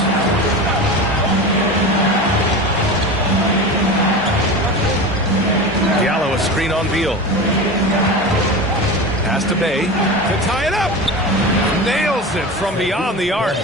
Diallo, a screen on Beal. Pass to Bay to tie it up. Nails it from beyond the arc.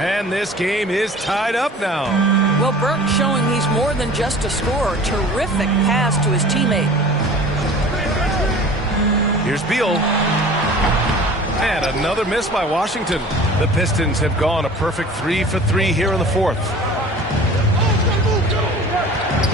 And this game is tied up now. Well, Burke showing he's more than just a scorer. Terrific pass to his teammate. Here's Beal. And another miss by Washington. The Pistons have gone a perfect 3 for 3 here in the fourth.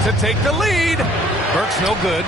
To take the lead. Burke's no good.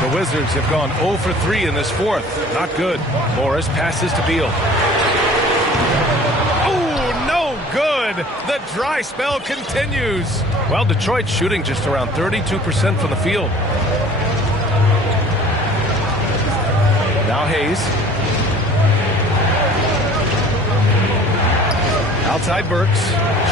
The Wizards have gone 0 for 3 in this fourth. Not good. Morris passes to Beal. Oh, no good. The dry spell continues. Well, Detroit's shooting just around 32% from the field. Now Hayes. Outside Burks.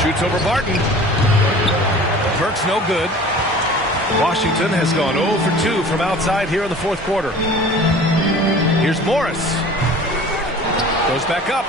Shoots over Barton. Burks no good. Washington has gone 0 for 2 from outside here in the fourth quarter. Here's Morris. Goes back up.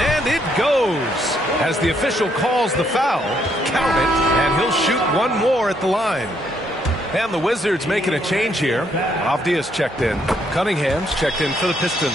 And it goes. As the official calls the foul, count it, and he'll shoot one more at the line. And the Wizards making a change here. Avdia's checked in. Cunningham's checked in for the Pistons.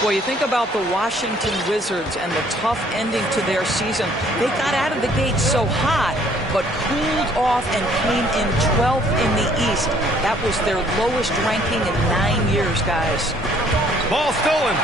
Boy, you think about the Washington Wizards and the tough ending to their season. They got out of the gate so hot, but cooled off and came in 12th in the East. That was their lowest ranking in 9 years, guys. Ball stolen.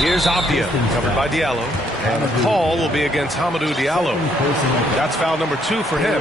Here's Avdia, covered by Diallo. And the call will be against Hamidou Diallo. That's foul number 2 for him.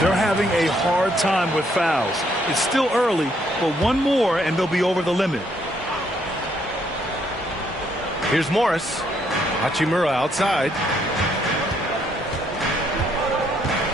They're having a hard time with fouls. It's still early, but one more and they'll be over the limit. Here's Morris. Hachimura outside.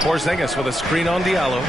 Porzingis with a screen on Diallo.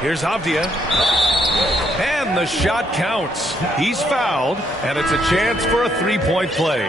Here's Avdia. And the shot counts. He's fouled, and it's a chance for a three-point play.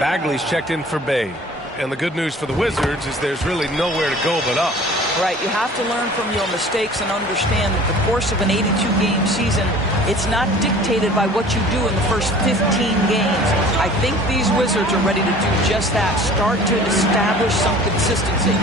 Bagley's checked in for Bay. And the good news for the Wizards is there's really nowhere to go but up. Right, you have to learn from your mistakes and understand that the course of an 82-game season, it's not dictated by what you do in the first 15 games. I think these Wizards are ready to do just that, start to establish some consistency.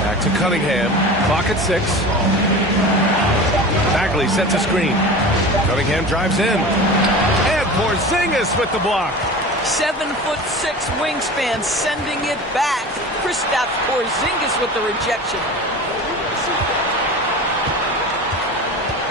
Back to Cunningham, clock at 6. Bagley sets a screen. Cunningham drives in. And Porzingis with the block. 7'6" wingspan, sending it back. Kristaps Porzingis with the rejection.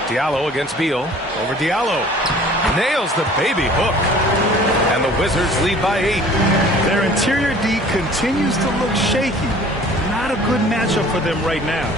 Diallo against Beal. Over Diallo. Nails the baby hook. And the Wizards lead by 8. Their interior D continues to look shaky. Not a good matchup for them right now.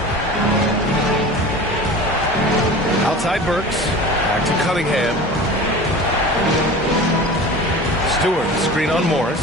Outside Burks. Back to Cunningham. Stewart, screen on Morris.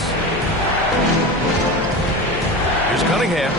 Here's Cunningham.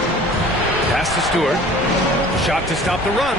Pass to Stewart. Shot to stop the run.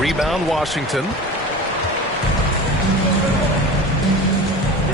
Rebound Washington.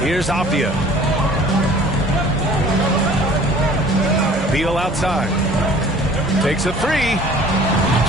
Here's Avdia. Beal outside. Takes a 3.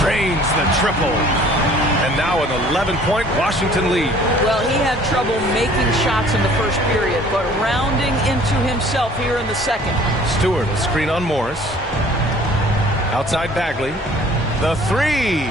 Drains the triple. And now an 11-point Washington lead. Well, he had trouble making shots in the first period, but rounding into himself here in the second. Stewart, screen on Morris. Outside Bagley. The 3.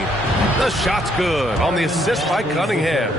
The shot's good on the assist by Cunningham.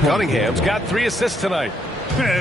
Cunningham's got 3 assists tonight.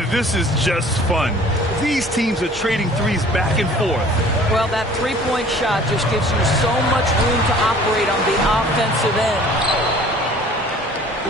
This is just fun. These teams are trading threes back and forth. Well, that three-point shot just gives you so much room to operate on the offensive end.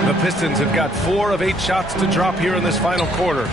The Pistons have got 4 of 8 shots to drop here in this final quarter.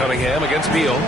Cunningham against Beal.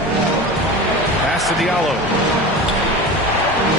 Pass to Diallo.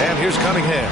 And here's Cunningham.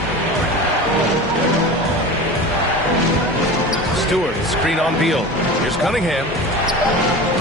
Stewart, screen on Beal. Here's Cunningham.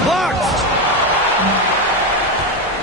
Blocked!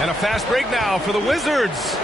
And a fast break now for the Wizards.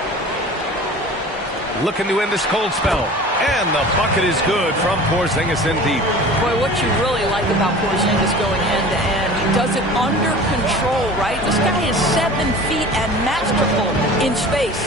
Looking to end this cold spell. And the bucket is good from Porzingis in deep. Boy, what you really like about Porzingis going end-to-end, he does it under control, right? This guy is 7 feet and masterful in space.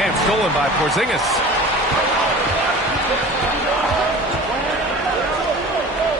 And stolen by Porzingis.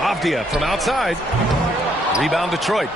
Avdia from outside. Rebound Detroit.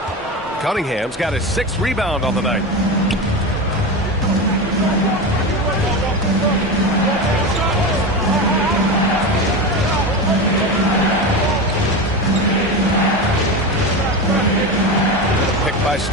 Cunningham's got his 6th rebound on the night.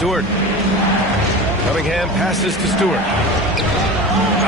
Stewart. Cunningham passes to Stewart.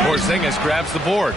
Porzingis grabs the board.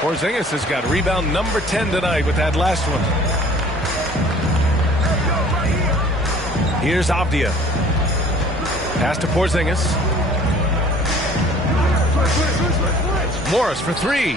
Porzingis has got rebound number 10 tonight with that last one. Here's Avdia. Pass to Porzingis. Morris for three.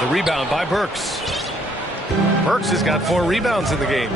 The rebound by Burks. Burks has got 4 rebounds in the game.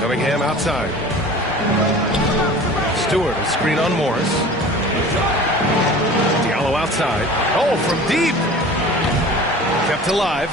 Cunningham outside. Stewart will screen on Morris. Diallo outside. Oh, from deep. Kept alive.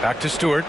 Back to Stewart.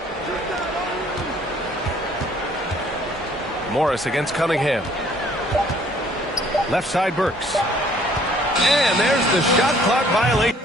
Morris against Cunningham. Left side Burks. And there's the shot clock violation.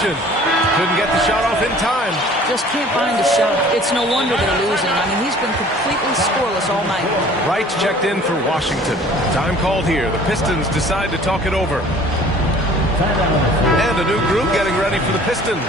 Couldn't get the shot off in time. Just can't find a shot. It's no wonder they're losing. I mean, he's been completely scoreless all night. Wright's checked in for Washington. Time called here. The Pistons decide to talk it over. And a new group getting ready for the Pistons.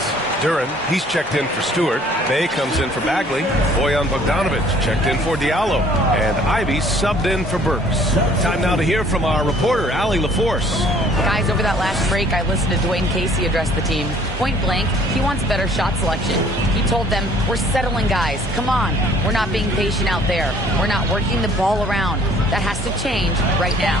Duran, he's checked in for Stewart. Bay comes in for Bagley. Bojan Bogdanovic checked in for Diallo. And Ivy subbed in for Burks. Time now to hear from our reporter, Allie LaForce. Guys, over that last break, I listened to Dwayne Casey address the team. Point blank, he wants better shot selection. He told them, we're settling, guys. Come on. We're not being patient out there. We're not working the ball around. That has to change right now.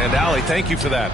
And Allie, thank you for that.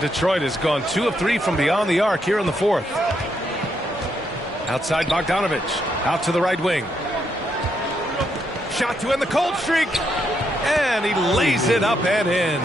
Detroit has gone 2 of 3 from beyond the arc here in the fourth. Outside Bogdanovic. Out to the right wing. Shot to end the cold streak. And he lays it up and in.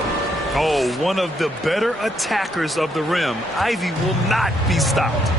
Oh, one of the better attackers of the rim. Ivy will not be stopped.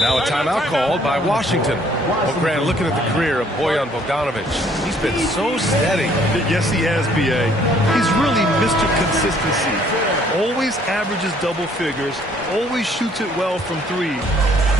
Now a timeout called by Washington. Well, Grant, looking at the career of Bojan Bogdanovic, he's been so steady. Yes, he has, B.A. He's really Mr. Consistency. Always averages double figures. Always shoots it well from 3.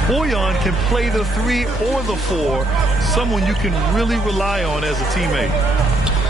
Bojan can play the 3 or the 4. Someone you can really rely on as a teammate.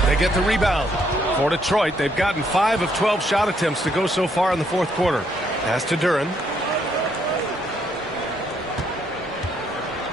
They get the rebound. For Detroit, they've gotten 5 of 12 shot attempts to go so far in the fourth quarter. Pass to Duran.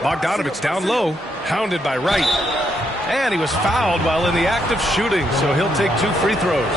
Bogdanovic down low, hounded by Wright. And he was fouled while in the act of shooting, so he'll take 2 free throws.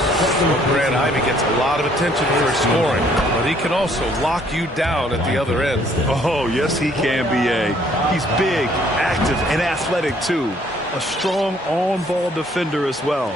Grant, Ivy gets a lot of attention for his scoring, but he can also lock you down at the other end. Oh, yes, he can, B.A. He's big, active, and athletic, too. A strong on-ball defender as well.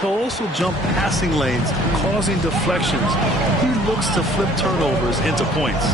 He'll also jump passing lanes, causing deflections. He looks to flip turnovers into points.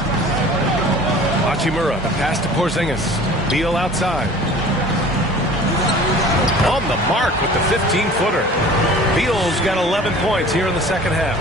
Hachimura, the pass to Porzingis. Beal outside. On the mark with the 15-footer. Beal's got 11 points here in the second half.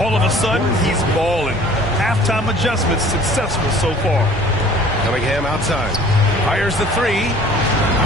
All of a sudden, he's balling. Halftime adjustments successful so far. Cunningham outside. Fires the 3.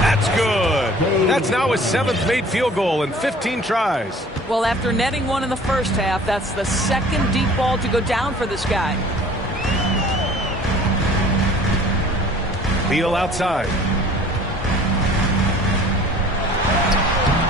That's good. That's now his 7th made field goal in 15 tries. Well, after netting one in the first half, that's the second deep ball to go down for this guy. Beal outside.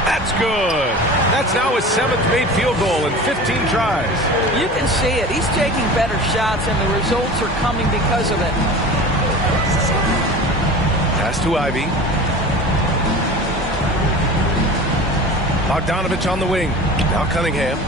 That's good. That's now his 7th made field goal in 15 tries. You can see it. He's taking better shots, and the results are coming because of it. Pass to Ivy. Bogdanovic on the wing. Now Cunningham.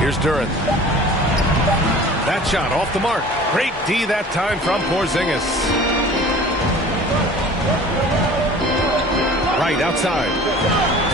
Here's Duran. That shot off the mark. Great D that time from Porzingis. Right outside.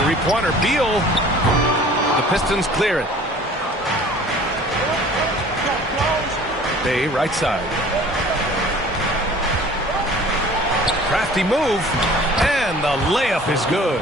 Three-pointer. Beal. The Pistons clear it. Bay right side. Crafty move. And the layup is good.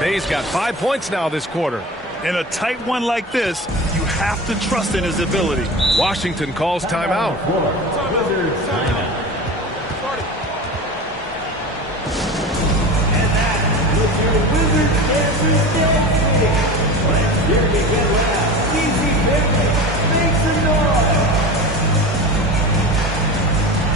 Bay's got 5 points now this quarter. In a tight one like this, you have to trust in his ability. Washington calls timeout.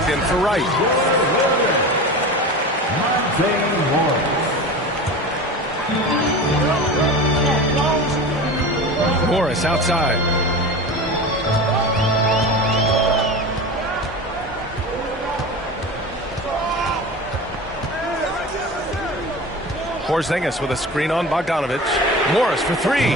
checked in for right. Morris outside. Porzingis with a screen on Bogdanovich. Morris for three.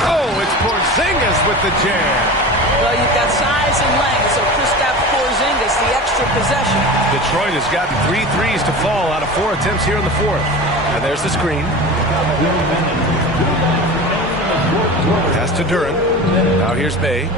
Oh, it's Porzingis with the jam. Well, you've got size and length, so Kristaps Porzingis, the extra possession. Detroit has gotten 3 threes to fall out of 4 attempts here in the fourth. And there's the screen. Pass to Duran. Now here's Bay.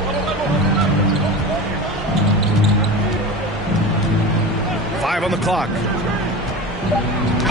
Five on the clock.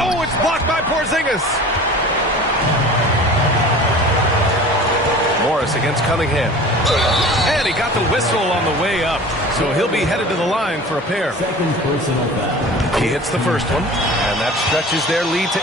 Oh, it's blocked by Porzingis. Morris against Cunningham. And he got the whistle on the way up. So he'll be headed to the line for a pair. Second personal foul. He hits the first one. And that stretches their lead to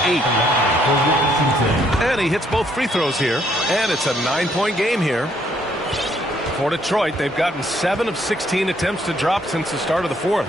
8. And he hits both free throws here. And it's a 9-point game here. For Detroit, they've gotten 7 of 16 attempts to drop since the start of the fourth.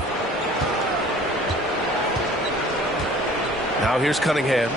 Now here's Cunningham.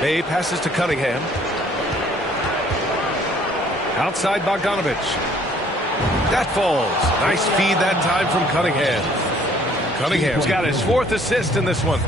Bay passes to Cunningham. Outside Bogdanovich. That falls. Nice feed that time from Cunningham. Cunningham's got his 4th assist in this one.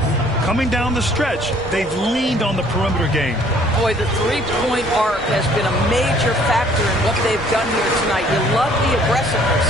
Coming down the stretch, they've leaned on the perimeter game. Boy, the three-point arc has been a major factor in what they've done here tonight. You love the aggressiveness.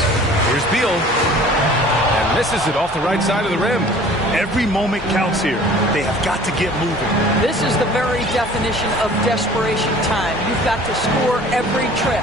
Here's Beal. And misses it off the right side of the rim. Every moment counts here. They have got to get moving. This is the very definition of desperation time. You've got to score every trip.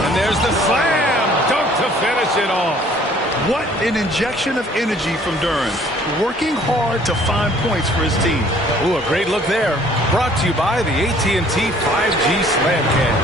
And there's the slam dunk to finish it off. What an injection of energy from Duran. Working hard to find points for his team. Ooh, a great look there. Brought to you by the AT&T 5G Slam Cam.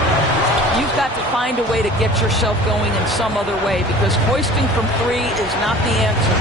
You've got to find a way to get yourself going in some other way because hoisting from three is not the answer.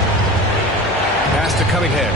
Pass to Cunningham.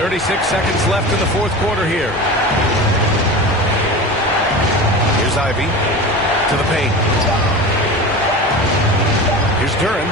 36 seconds left in the fourth quarter here. Here's Ivy to the paint. Here's Duran.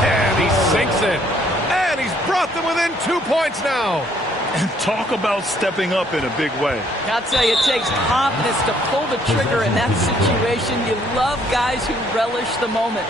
And he sinks it. And he's brought them within 2 points now. And talk about stepping up in a big way. I'll tell you, it takes confidence to pull the trigger in that situation. You love guys who relish the moment.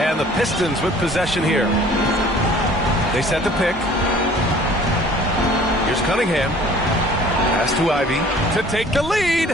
And the Pistons with possession here. They set the pick. Here's Cunningham. Pass to Ivy to take the lead.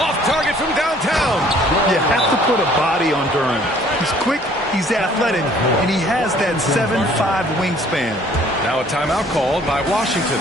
Off target from downtown. You have to put a body on Duran. He's quick, he's athletic, and he has that 7'5" wingspan. Now a timeout called by Washington.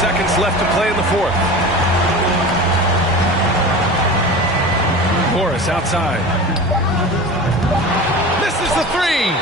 Seconds left to play in the fourth. Morris outside. Misses the three.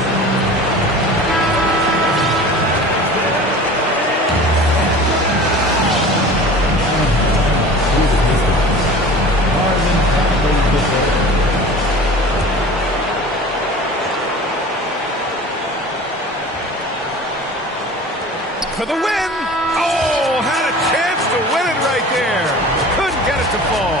For the win! Oh, had a chance to win it right there. Couldn't get it to fall.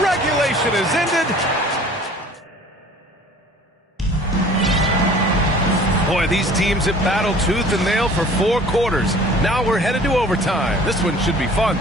Regulation is ended. Boy, these teams have battled tooth and nail for 4 quarters. Now we're headed to overtime. This one should be fun.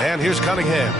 And here's Cunningham.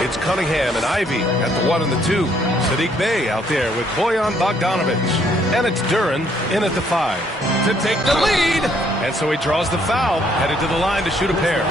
It's Cunningham and Ivy at the 1 and the 2. Sadiq Bey out there with Bojan Bogdanovich. And it's Duran in at the 5 to take the lead. And so he draws the foul, headed to the line to shoot a pair.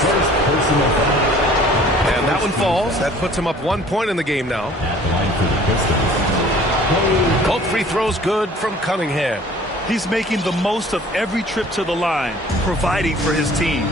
First personal foul. And that one falls. That puts him up 1 point in the game now. At the line for the Pistons. Both free throws good from Cunningham. He's making the most of every trip to the line, providing for his team.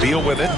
Beal with it.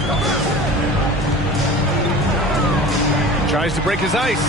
Tries to break his ice.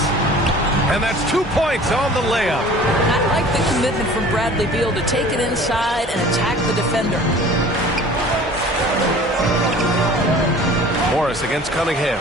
And that's 2 points on the layup. I like the commitment from Bradley Beal to take it inside and attack the defender. Morris against Cunningham.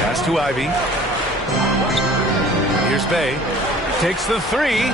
Pass to Ivy. Here's Bay. Takes the 3.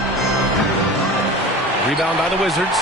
Rebound by the Wizards.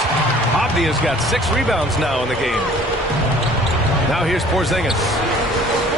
Abdia's got 6 rebounds now in the game. Now here's Porzingis.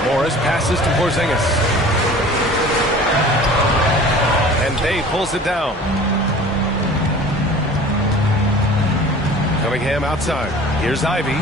Morris passes to Porzingis. And Bay pulls it down. Cunningham outside. Here's Ivy.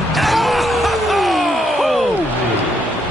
Oh!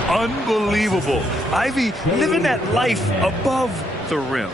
Unbelievable. Ivy living that life above the rim.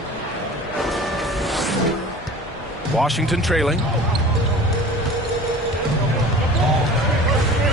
Washington trailing.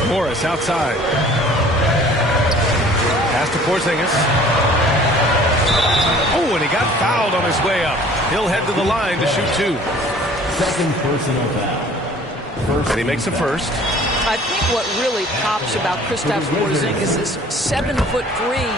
Morris outside. Pass to Porzingis. Oh, and he got fouled on his way up. He'll head to the line to shoot 2. Second personal foul. And he makes a first. I think what really pops about Kristaps Porzingis is 7'3",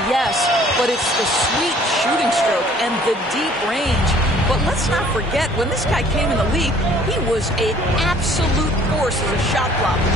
yes, but it's the sweet shooting stroke and the deep range. But let's not forget, when this guy came in the league, he was an absolute force as a shot blocker.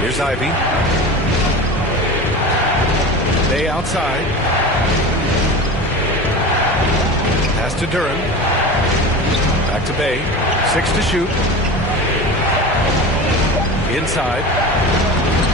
Here's Ivy. Bay outside. Pass to Duran. Back to Bay. 6 to shoot. Inside.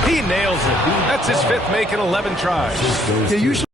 He nails it. That's his 5th make in 11 tries. Yeah, usually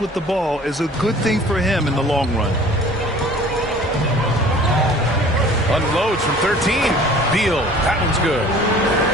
with the ball is a good thing for him in the long run. Unloads from 13. Beal. That one's good.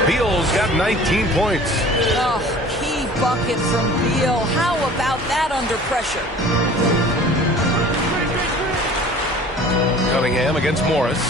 Beal's got 19 points. Oh, key bucket from Beal. How about that under pressure? Cunningham against Morris.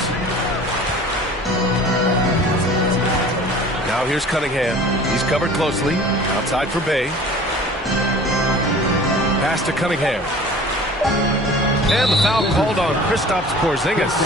Now here's Cunningham. He's covered closely. Outside for Bay. Pass to Cunningham. And the foul called on Kristaps Porzingis.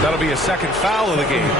That'll be a second foul of the game.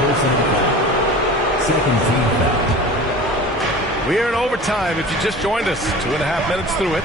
Second team foul. We are in overtime if you just joined us. 2.5 minutes through it.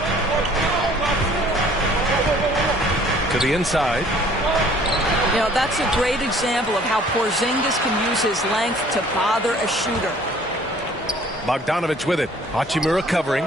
To the inside. You know, that's a great example of how Porzingis can use his length to bother a shooter. Bogdanovich with it. Hachimura covering.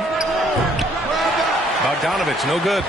Bogdanovich, no good.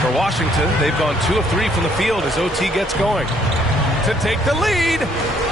For Washington, they've gone 2 of 3 from the field as OT gets going. To take the lead.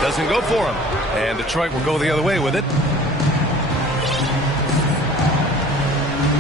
Doesn't go for him. And Detroit will go the other way with it.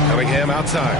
Cunningham outside.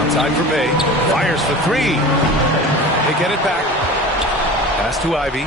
Outside for Bay. Fires for 3. They get it back. Pass to Ivy.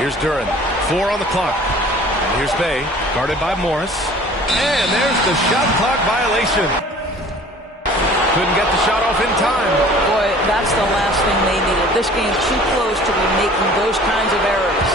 Here's Duran. 4 on the clock. And here's Bay, guarded by Morris. And there's the shot clock violation. Couldn't get the shot off in time. Boy, that's the last thing they needed. This game's too close to be making those kinds of errors.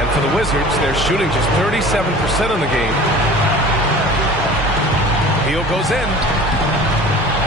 And for the Wizards, they're shooting just 37% in the game. Beal goes in.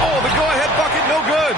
Oh, the go-ahead bucket, no good.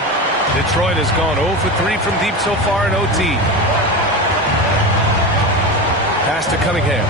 Detroit has gone 0 for 3 from deep so far in OT. Pass to Cunningham.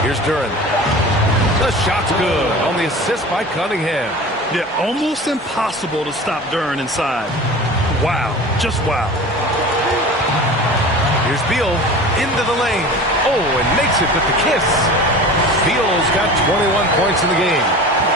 Here's Duran. The shot's good on the assist by Cunningham. Yeah, almost impossible to stop Duran inside. Wow, just wow. Here's Beal into the lane. Oh, and makes it with the kiss. Beal's got 21 points in the game.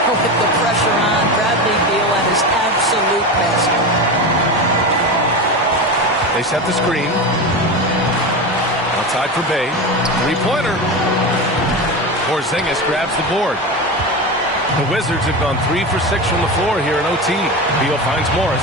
With the pressure on, Bradley Beal at his absolute best. They set the screen. Outside for Bay. Three-pointer. Porzingis grabs the board. The Wizards have gone 3 for 6 from the floor here in OT. Beal finds Morris.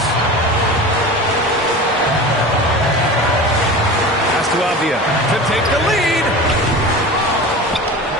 Pass to Avdia to take the lead.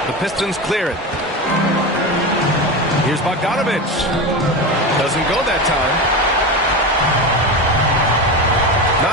The Pistons clear it. Here's Bogdanovic. Doesn't go that time.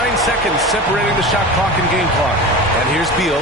9 seconds separating the shot clock and game clock. And here's Beal.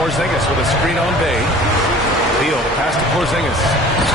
Porzingis with a screen on Bay. Beal, the pass to Porzingis.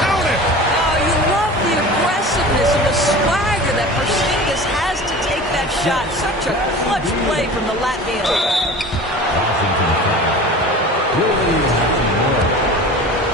Count it! Oh, you love the aggressiveness and the swagger that Porzingis has to take that shot. Such a clutch play from the Latvian.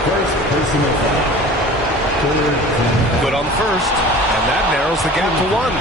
First personal foul. Good on the first, and that narrows the gap to 1.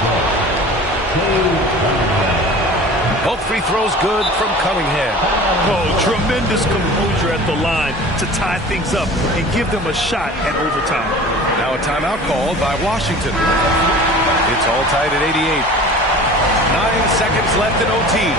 Both free throws good from Cunningham. Oh, tremendous composure at the line to tie things up and give them a shot at overtime. Now a timeout called by Washington. It's all tied at 88. 9 seconds left in OT.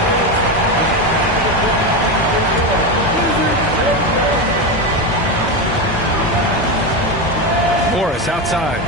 Morris outside.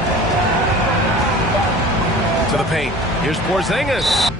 To the paint. Here's Porzingis.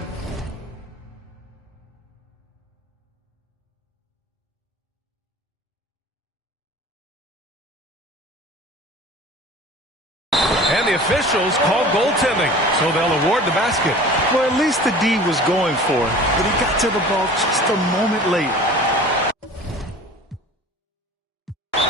And the officials call goaltending, so they'll award the basket. Well, at least the D was going for it, but he got to the ball just a moment late.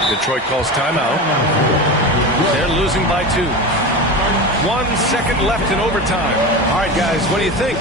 Detroit calls timeout. They're losing by 2. 1 second left in overtime. All right, guys, what do you think?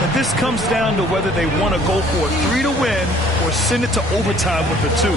But this comes down to whether they want to go for a 3 to win or send it to overtime with a 2.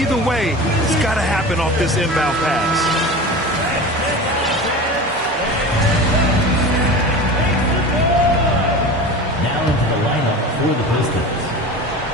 Either way, it's got to happen off this inbound pass. Now into the lineup for the Pistons.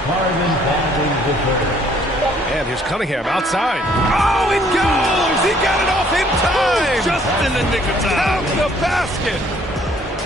Marvin Bagley the third. And here's Cunningham outside. Oh, it goes! He got it off in time! Just in the nick of time. Count the basket!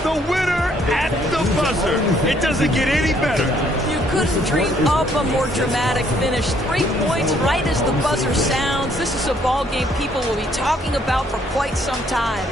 The winner at the buzzer. It doesn't get any better. You couldn't dream up a more dramatic finish. 3 points right as the buzzer sounds. This is a ball game people will be talking about for quite some time.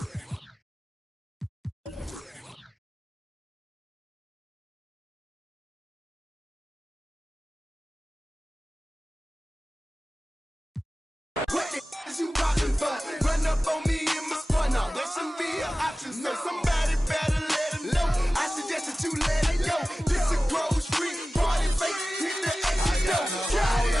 You rockin' for? Run up on me in my squad. Now there shouldn't be an option. So somebody better let him know. I suggest that you let it go. This a Grove Street party fake. Hit the exit door. Got it.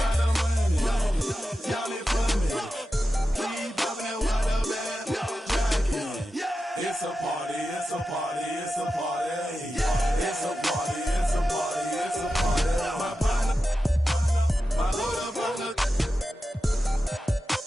It's a party, it's a party, it's a party. It's a party, it's a party, it's a party. My partner, my little partner.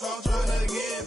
I'm trying to get.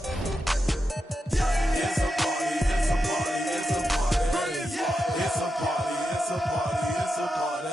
It's a party, it's a party, it's a party. It's a party, it's a party, it's a party.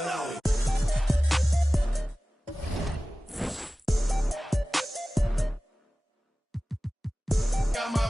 Got my